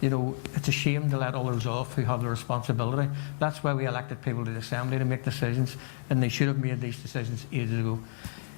it's a shame to let others off who have the responsibility. That's why we elected people to the Assembly to make decisions, and they should have made these decisions ages ago.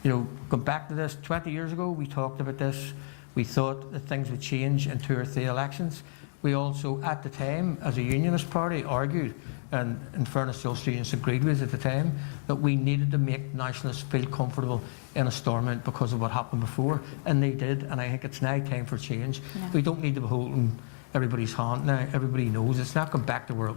Going back to this, 20 years ago, we talked about this. We thought that things would change in 2 or 3 elections. We also, at the time, as a unionist party, argued, and in fairness, the Australians agreed with us at the time, that we needed to make nationalists feel comfortable in a storm out because of what happened before, and they did, and I think it's now time for change. Yeah. We don't need to be holding everybody's hand now. Everybody knows it's not going back to where it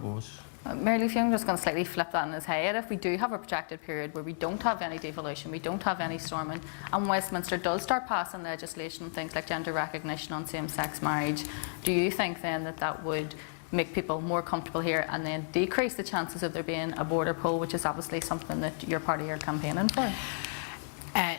was. Mary Lou, I'm just going to slightly flip that on his head. If we do have a projected period where we don't have any devolution, we don't have any storming, and Westminster does start passing legislation, things like gender recognition on same-sex marriage, do you think then that would make people more comfortable here and then decrease the chances of there being a border pull, which is obviously something that your party are campaigning for?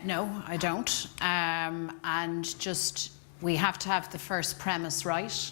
No, I don't. And just, we have to have the first premise right.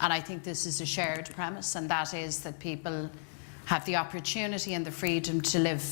And I think this is a shared premise, and that is that people have the opportunity and the freedom to live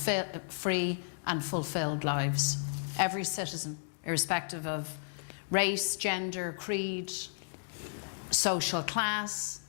free and fulfilled lives. Every citizen, irrespective of race, gender, creed, social class,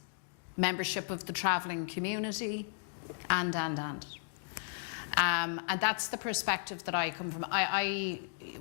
membership of the travelling community, and. And that's the perspective that I come from.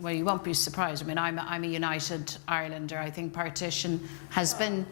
Well, you won't be surprised. I mean, I'm a United Irelander. I think partition has been...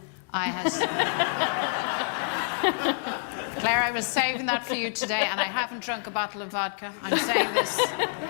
Claire, I was saving that for you today, and I haven't drunk a bottle of vodka. I'm saying this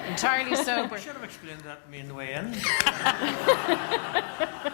entirely sober. You should have explained that to me on the way in.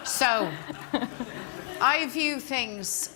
So, I view things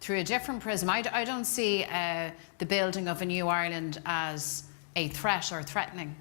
through a different prism. I don't see the building of a new Ireland as a threat or threatening.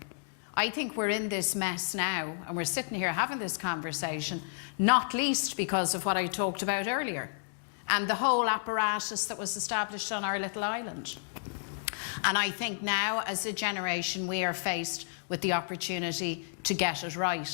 I think we're in this mess now, and we're sitting here having this conversation, not least because of what I talked about earlier, and the whole apparatus that was established on our little island. And I think now, as a generation, we are faced with the opportunity to get it right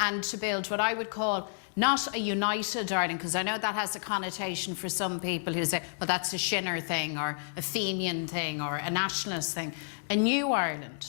and to build what I would call not a united Ireland, because I know that has a connotation for some people who say, well, that's a Shinner thing or a Fenian thing or a nationalist thing. A new Ireland.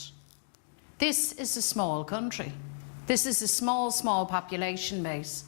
This is a small country. This is a small, small population base.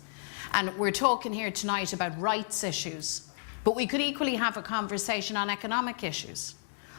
And we're talking here tonight about rights issues, but we could equally have a conversation on economic issues,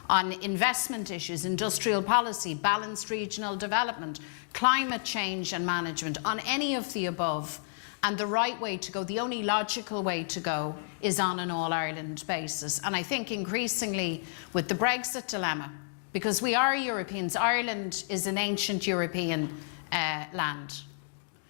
on investment issues, industrial policy, balanced regional development, climate change and management, on any of the above. And the right way to go, the only logical way to go, is on an all-Ireland basis. And I think increasingly with the Brexit dilemma, because we are Europeans, Ireland is an ancient European land.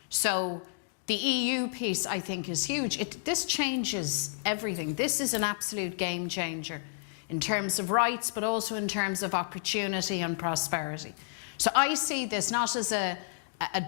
So the EU piece, I think, is huge. This changes everything. This is an absolute game changer in terms of rights, but also in terms of opportunity and prosperity. So I see this not as a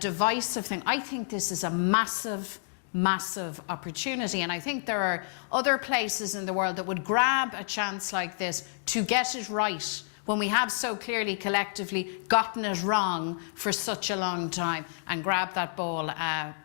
divisive thing. I think this is a massive, massive opportunity. And I think there are other places in the world that would grab a chance like this to get it right when we have so clearly collectively gotten it wrong for such a long time, and grab that ball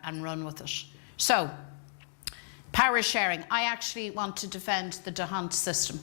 and run with it. So, power sharing. I actually want to defend the D'Hunt system.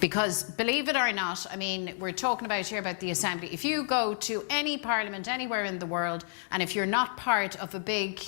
Because, believe it or not, I mean, we're talking about here about the Assembly. If you go to any parliament anywhere in the world, and if you're not part of a big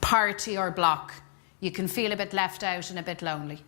party or bloc, you can feel a bit left out and a bit lonely.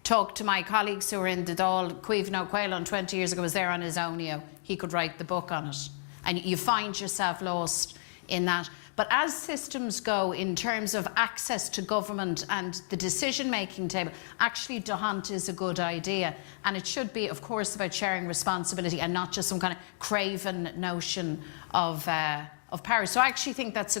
Talk to my colleagues who were in the Dáil, Cuimhin Ó Caolan 20 years ago, was there on his own, he could write the book on it. And you find yourself lost in that. But as systems go in terms of access to government and the decision-making table, actually D'Hunt is a good idea. And it should be, of course, about sharing responsibility and not just some kind of craven notion of power. So I actually think that's a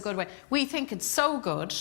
good way. We think it's so good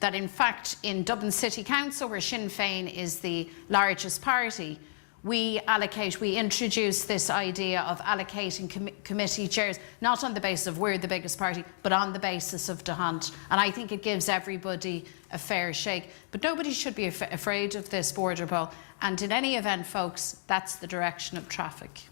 that, in fact, in Dublin City Council, where Sinn Féin is the largest party, we introduce this idea of allocating committee chairs, not on the basis of we're the biggest party, but on the basis of D'Hunt. And I think it gives everybody a fair shake. But nobody should be afraid of this border poll. And in any event, folks, that's the direction of traffic.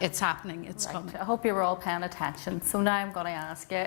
It's happening, it's coming. I hope you were all paying attention. So now I'm going to ask you,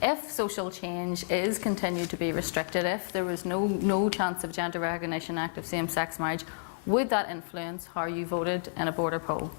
if social change is continued to be restricted, if there was no chance of Gender Recognition Act of same-sex marriage, would that influence how you voted in a border poll?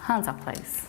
Hands up, please.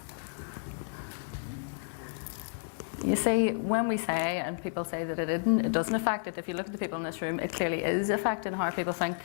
You see, when we say, and people say that it doesn't affect it, if you look at the people in this room, it clearly is affecting how people think.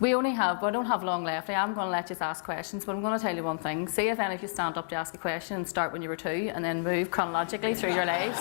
We don't have long left. I am going to let you ask questions, but I'm going to tell you one thing. See if any of you stand up to ask a question and start when you were 2 and then move chronologically through your lives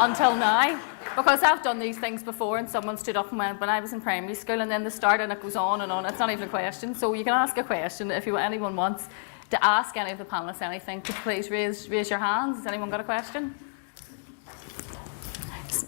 until now. Because I've done these things before and someone stood up and went, when I was in primary school, and then they start and it goes on and on. It's not even a question. So you can ask a question if anyone wants to ask any of the panellists anything. Could you please raise your hands? Has anyone got a question?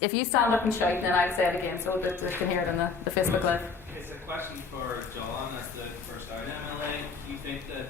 If you stand up and shout, then I'll say it again so that they can hear it in the Facebook Live. It's a question for John as the first Ireland MLA. Do you think that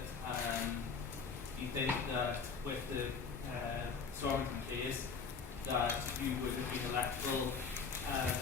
with the Stormington case that you would have been electable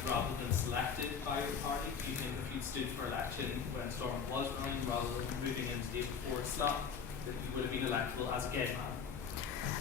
rather than selected by your party? Do you think if you stood for election when Stormont was running rather than moving into the fourth slot, that you would have been electable as a gay man?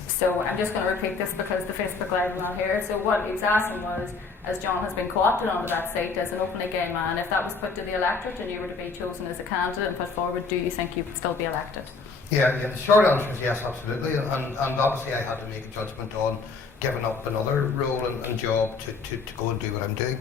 So I'm just going to repeat this because the Facebook Live is not here. So what he was asking was, as John has been co-opted onto that seat as an openly gay man, if that was put to the electorate and you were to be chosen as a candidate and put forward, do you think you would still be elected? Yeah, the short answer is yes, absolutely. And obviously I had to make a judgment on giving up another role and job to go and do what I'm doing.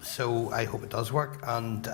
So I hope it does work, and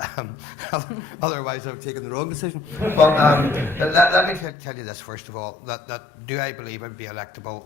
otherwise I've taken the wrong decision. But let me tell you this first of all, that do I believe I'd be electable?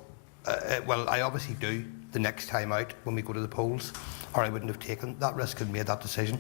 Well, I obviously do the next time out when we go to the polls, or I wouldn't have taken that risk and made that decision.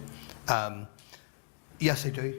Yes, I do,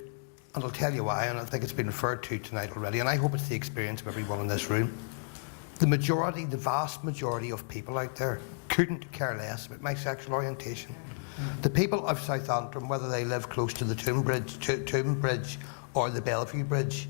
and I'll tell you why, and I think it's been referred to tonight already, and I hope it's the experience of everyone in this room. The vast majority of people out there couldn't care less about my sexual orientation. The people of South Antrim, whether they live close to the Tomb Bridge or the Bellevue Bridge,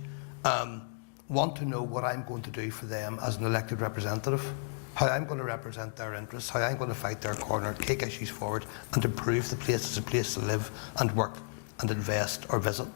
want to know what I'm going to do for them as an elected representative, how I'm going to represent their interests, how I'm going to fight their corner, take issues forward, and improve the place as a place to live and work and invest or visit.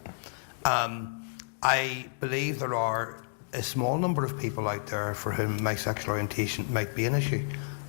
I believe there are a small number of people out there for whom my sexual orientation might be an issue.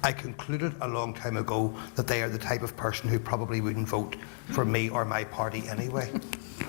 I concluded a long time ago that they are the type of person who probably wouldn't vote for me or my party anyway.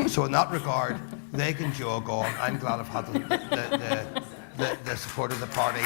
So in that regard, they can jog on. I'm glad I've had the support of the party.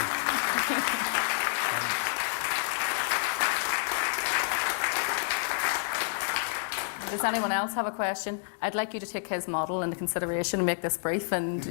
Does anyone else have a question? I'd like you to take his model into consideration and make this brief and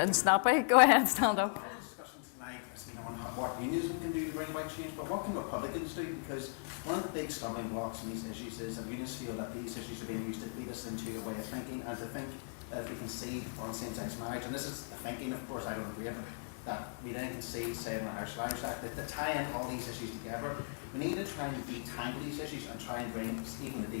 snappy. Go ahead, stand up. Discussion tonight has been on what unionism can do to bring about change, but what can Republicans do? Because one of the big stumbling blocks in these issues is that unionists feel that these issues are being used to lead us into a way of thinking, and to think that if we can see on same-sex marriage, and this is the thinking, of course, I don't agree with it, that we then can see, say, in the Irish Language Act, that to tie in all these issues together, we need to try and detangle these issues and try and bring even the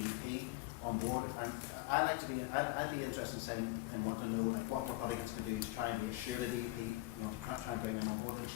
DUP on board. And I'd be interested in saying and want to know like what Republicans can do to try and reassure the DUP, to try and bring them on board and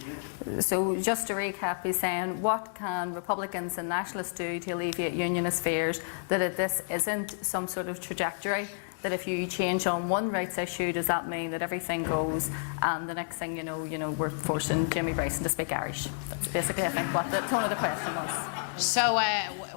change. So just to recap, he's saying, what can Republicans and Nationalists do to alleviate unionist fears that this isn't some sort of trajectory, that if you change on one rights issue, does that mean that everything goes, and the next thing you know, we're forcing Jimmy Bryson to speak Irish? That's basically, I think, what the tone of the question was. So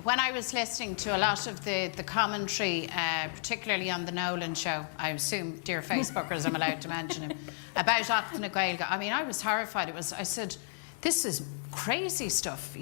when I was listening to a lot of the commentary, particularly on the Nolan show, I assume, dear Facebookers, I'm allowed to mention him, about Acta na Gaeilge, I mean, I was horrified. I said, this is crazy stuff.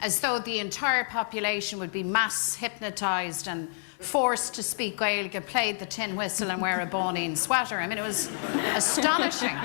As though the entire population would be mass hypnotised and forced to speak Gaeilge, play the tin whistle and wear a Bonnine sweater. I mean, it was astonishing.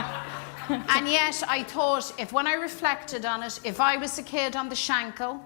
And yet I thought, when I reflected on it, if I was a kid on the Shankill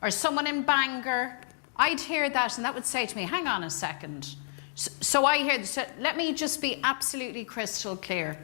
or someone in Bangor, I'd hear that and that would say to me, hang on a second. So I hear this. Let me just be absolutely crystal clear.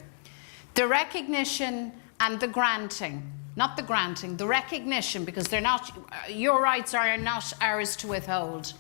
The recognition and the granting, not the granting, the recognition, because they're not, your rights are not ours to withhold,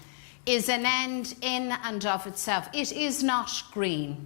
is an end in and of itself. It is not green.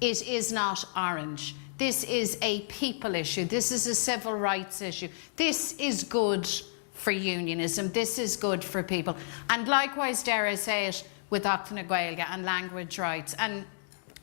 It is not orange. This is a people issue. This is a civil rights issue. This is good for unionism. This is good for people. And likewise, dare I say it, with Acta na Gaeilge and language rights. And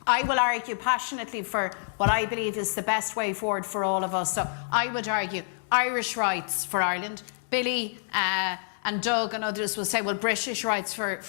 I will argue passionately for what I believe is the best way forward for all of us. So I would argue Irish rights for Ireland. Billy and Doug and others will say, well, British rights for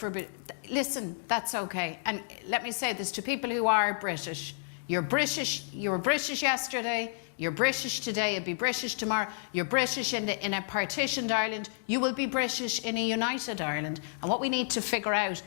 listen, that's okay. And let me say this to people who are British. You're British, you were British yesterday, you're British today, you'll be British tomorrow, you're British in a partitioned Ireland, you will be British in a united Ireland. And what we need to figure out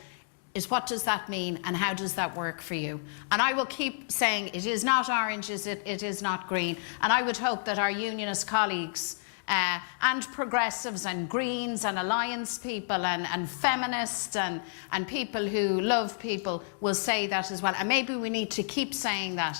is what does that mean and how does that work for you? And I will keep saying it is not orange, it is not green. And I would hope that our unionist colleagues and progressives and Greens and Alliance people and feminists and people who love people will say that as well. And maybe we need to keep saying that.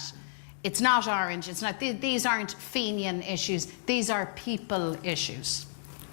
It's not orange, it's not, these aren't Fenian issues, these are people issues.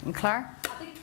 And Claire?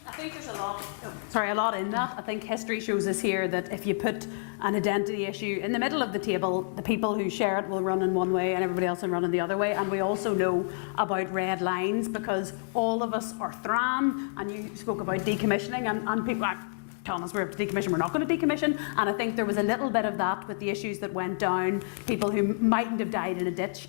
I think there's a lot in that. I think history shows us here that if you put an identity issue in the middle of the table, the people who share it will run in one way and everybody else will run in the other way. And we also know about red lines because all of us are thran, and you spoke about decommissioning and people are telling us we're to decommission, we're not going to decommission. And I think there was a little bit of that with the issues that went down, people who mightn't have died in a ditch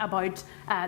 about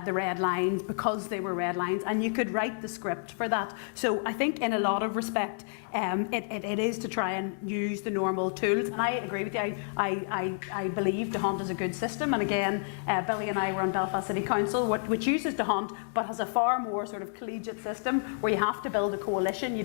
the red lines because they were red lines, and you could write the script for that. So I think in a lot of respect, it is to try and use the normal tools. And I agree with you. I believe the Hunt is a good system. And again, Billy and I were on Belfast City Council, which uses the Hunt, but has a far more sort of collegiate system where you have to build a coalition.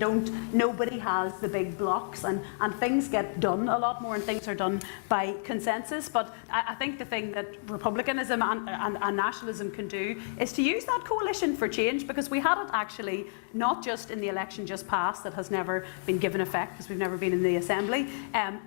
Nobody has the big blocks, and things get done a lot more, and things are done by consensus. But I think the thing that republicanism and nationalism can do is to use that coalition for change, because we had it actually not just in the election just passed that has never been given effect because we've never been in the Assembly.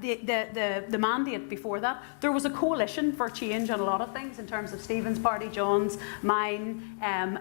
The mandate before that, there was a coalition for change on a lot of things in terms of Stephen's party, John's, mine, and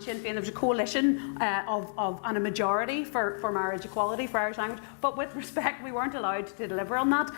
Sinn Féin. There was a coalition and a majority for marriage equality, for Irish language. But with respect, we weren't allowed to deliver on that.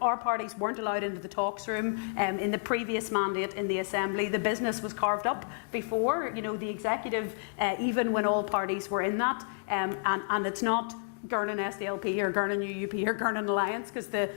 Our parties weren't allowed into the talks room. In the previous mandate in the Assembly, the business was carved up before, the executive, even when all parties were in that. And it's not Gurnan SDLP or Gurnan UUP or Gurnan Alliance, because the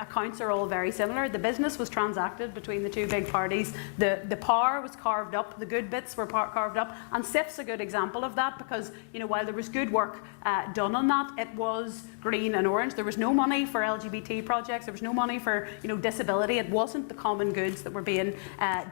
accounts are all very similar. The business was transacted between the two big parties. The power was carved up, the good bits were carved up, and SIF's a good example of that, because while there was good work done on that, it was green and orange. There was no money for LGBT projects, there was no money for disability. It wasn't the common goods that were being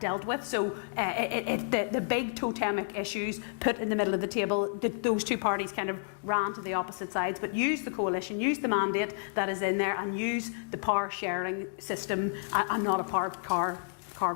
dealt with. So the big totemic issues put in the middle of the table, those two parties kind of ran to the opposite sides, but use the coalition, use the mandate that is in there, and use the power sharing system and not a carved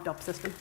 up system.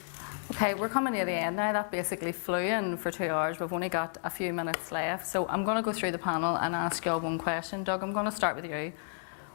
Okay, we're coming near the end now. That basically flew in for 2 hours. We've only got a few minutes left. So I'm going to go through the panel and ask you all one question. Doug, I'm going to start with you.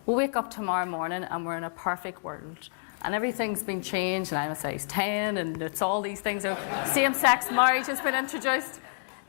We'll wake up tomorrow morning and we're in a perfect world. And everything's been changed, and I'm a size 10, and it's all these things. Same-sex marriage has been introduced.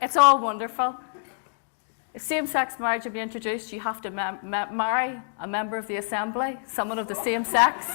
It's all wonderful. If same-sex marriage would be introduced, you have to marry a member of the Assembly, someone of the same sex.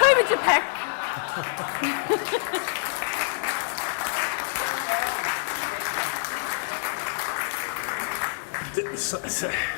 Who would you pick?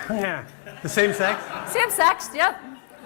Yeah, the same sex. Same sex, yep.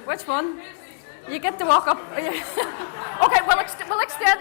Which one? You get to walk up. Okay, we'll extend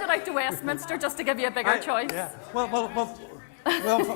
it out to Westminster just to give you a bigger choice. Yeah. Well,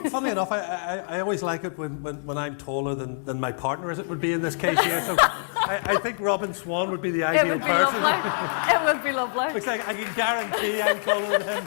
funnily enough, I always like it when I'm taller than my partner, as it would be in this case here. So I think Robin Swan would be the ideal person. It would be lovely. Looks like I can guarantee I'm taller than him,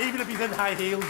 even if he's in high heels.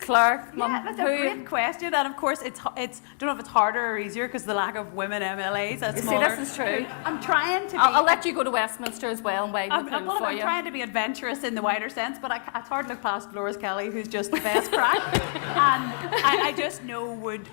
Claire, yeah, that's a great question, and of course it's don't know if it's harder or easier because the lack of women MLAs. That's smaller. See, this is true. I'm trying to. I'll let you go to Westminster as well and widen the pool for you. I'm trying to be adventurous in the wider sense, but it's hard to look past Dolores Kelly, who's just the best crack, and I just know would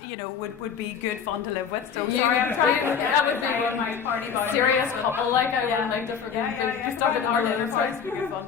be good fun to live with. So sorry, I'm trying. That would be one of my party bodies. Serious couple, like I would like to Yeah. Start with our dinner parties. Be good fun.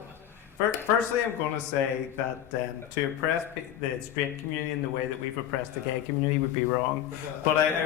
Firstly, I'm going to say that to oppress the straight community in the way that we've oppressed the gay community would be wrong. But I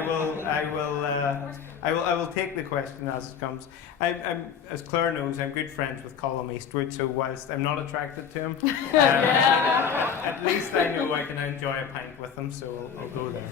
will take the question as it comes. I'm, as Claire knows, I'm good friends with Colm Eastwood. So whilst I'm not attracted to him, at least I know I can enjoy a pint with him. So I'll go there.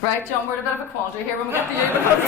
Right, John, we're in a bit of a quandary here when we get to you because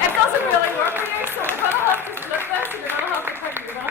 it doesn't really work for you. So we're going to have to split this. You're going to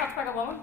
have to pick a woman.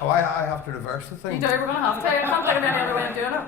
Oh, I have to reverse the thing. You do. We're going to have to. I can't think of any other way of doing it.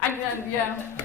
And yeah.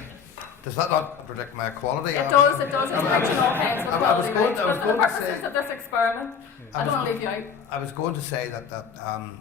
Does that not predict my equality? It does. It's predicting all kinds of equality rights. But for the purposes of this experiment, I don't want to leave you out. I was going to say that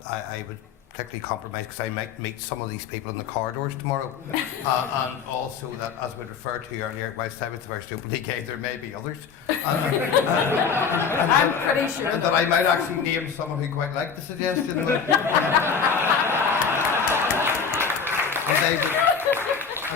I would particularly compromise because I might meet some of these people in the corridors tomorrow, and also that, as we referred to earlier, whilst I was the first openly gay, there may be others. I'm pretty sure. And that I might actually name someone who quite liked the suggestion. And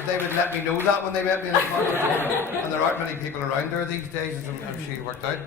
they would let me know that when they met me in the corridor. And there aren't many people around there these days, as I'm sure you worked out.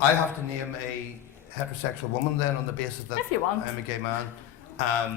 I have to name a heterosexual woman then on the basis that if you want. I'm a gay man.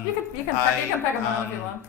You can pick a man if you want.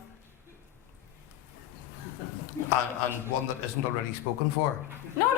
And one that isn't already spoken for. No. We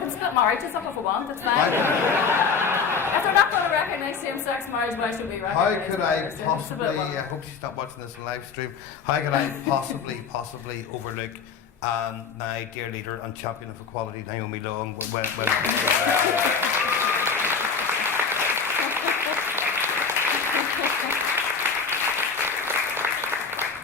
can split marriages up if we want. It's fine. If they're not going to recognise same-sex marriage, why should we recognise? How could I possibly? I hope she stopped watching this live stream. How could I possibly overlook my dear leader and champion of equality, Naomi Long, when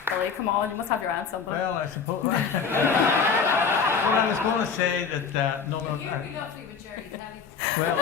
Billy, come on, you must have your answer. Well, I suppose. Well, I was going to say that no. You got to be with Jerry Kelly. Well.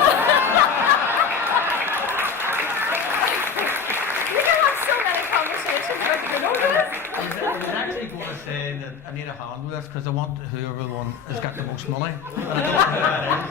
You can have so many conversations about the good old days. I was actually going to say that I need a hand with this because I want whoever one has got the most money. And I don't know who that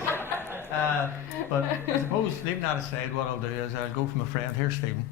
is. But I suppose, leaving that aside, what I'll do is I'll go for my friend here, Stephen.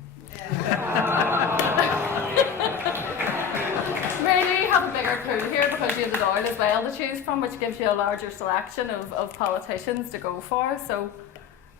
Really, you have a bigger pool here because you have the Dáil as well to choose from, which gives you a larger selection of politicians to go for. So,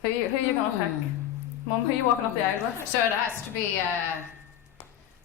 who are you going to pick? Mum, who are you walking up the aisle with? So it has to be a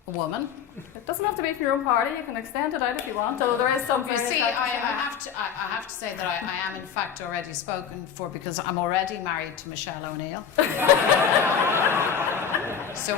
woman. It doesn't have to be from your own party. You can extend it out if you want. Although there is some. You see, I have to say that I am in fact already spoken for because I'm already married to Michelle O'Neill. So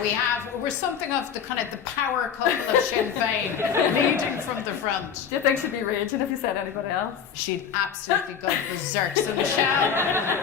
we're something of the kind of the power couple of Sinn Féin, leading from the front. Do you think she'd be raging if you said anybody else? She'd absolutely go berserk. So Michelle,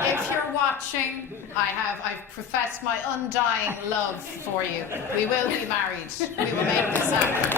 if you're watching, I've professed my undying love for you. We will be married. We will make this happen.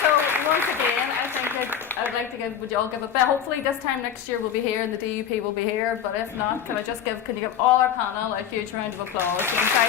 So once again, I think I'd like to would you all give a bit? Hopefully this time next year we'll be here and the DUP will be here, but if not, can you give all our panel a huge round of applause? You can try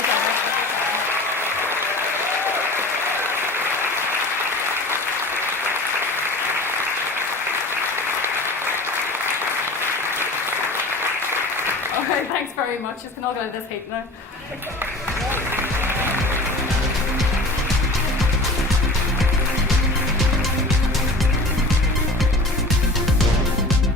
Okay, thanks very much. You can all get out of this heat now.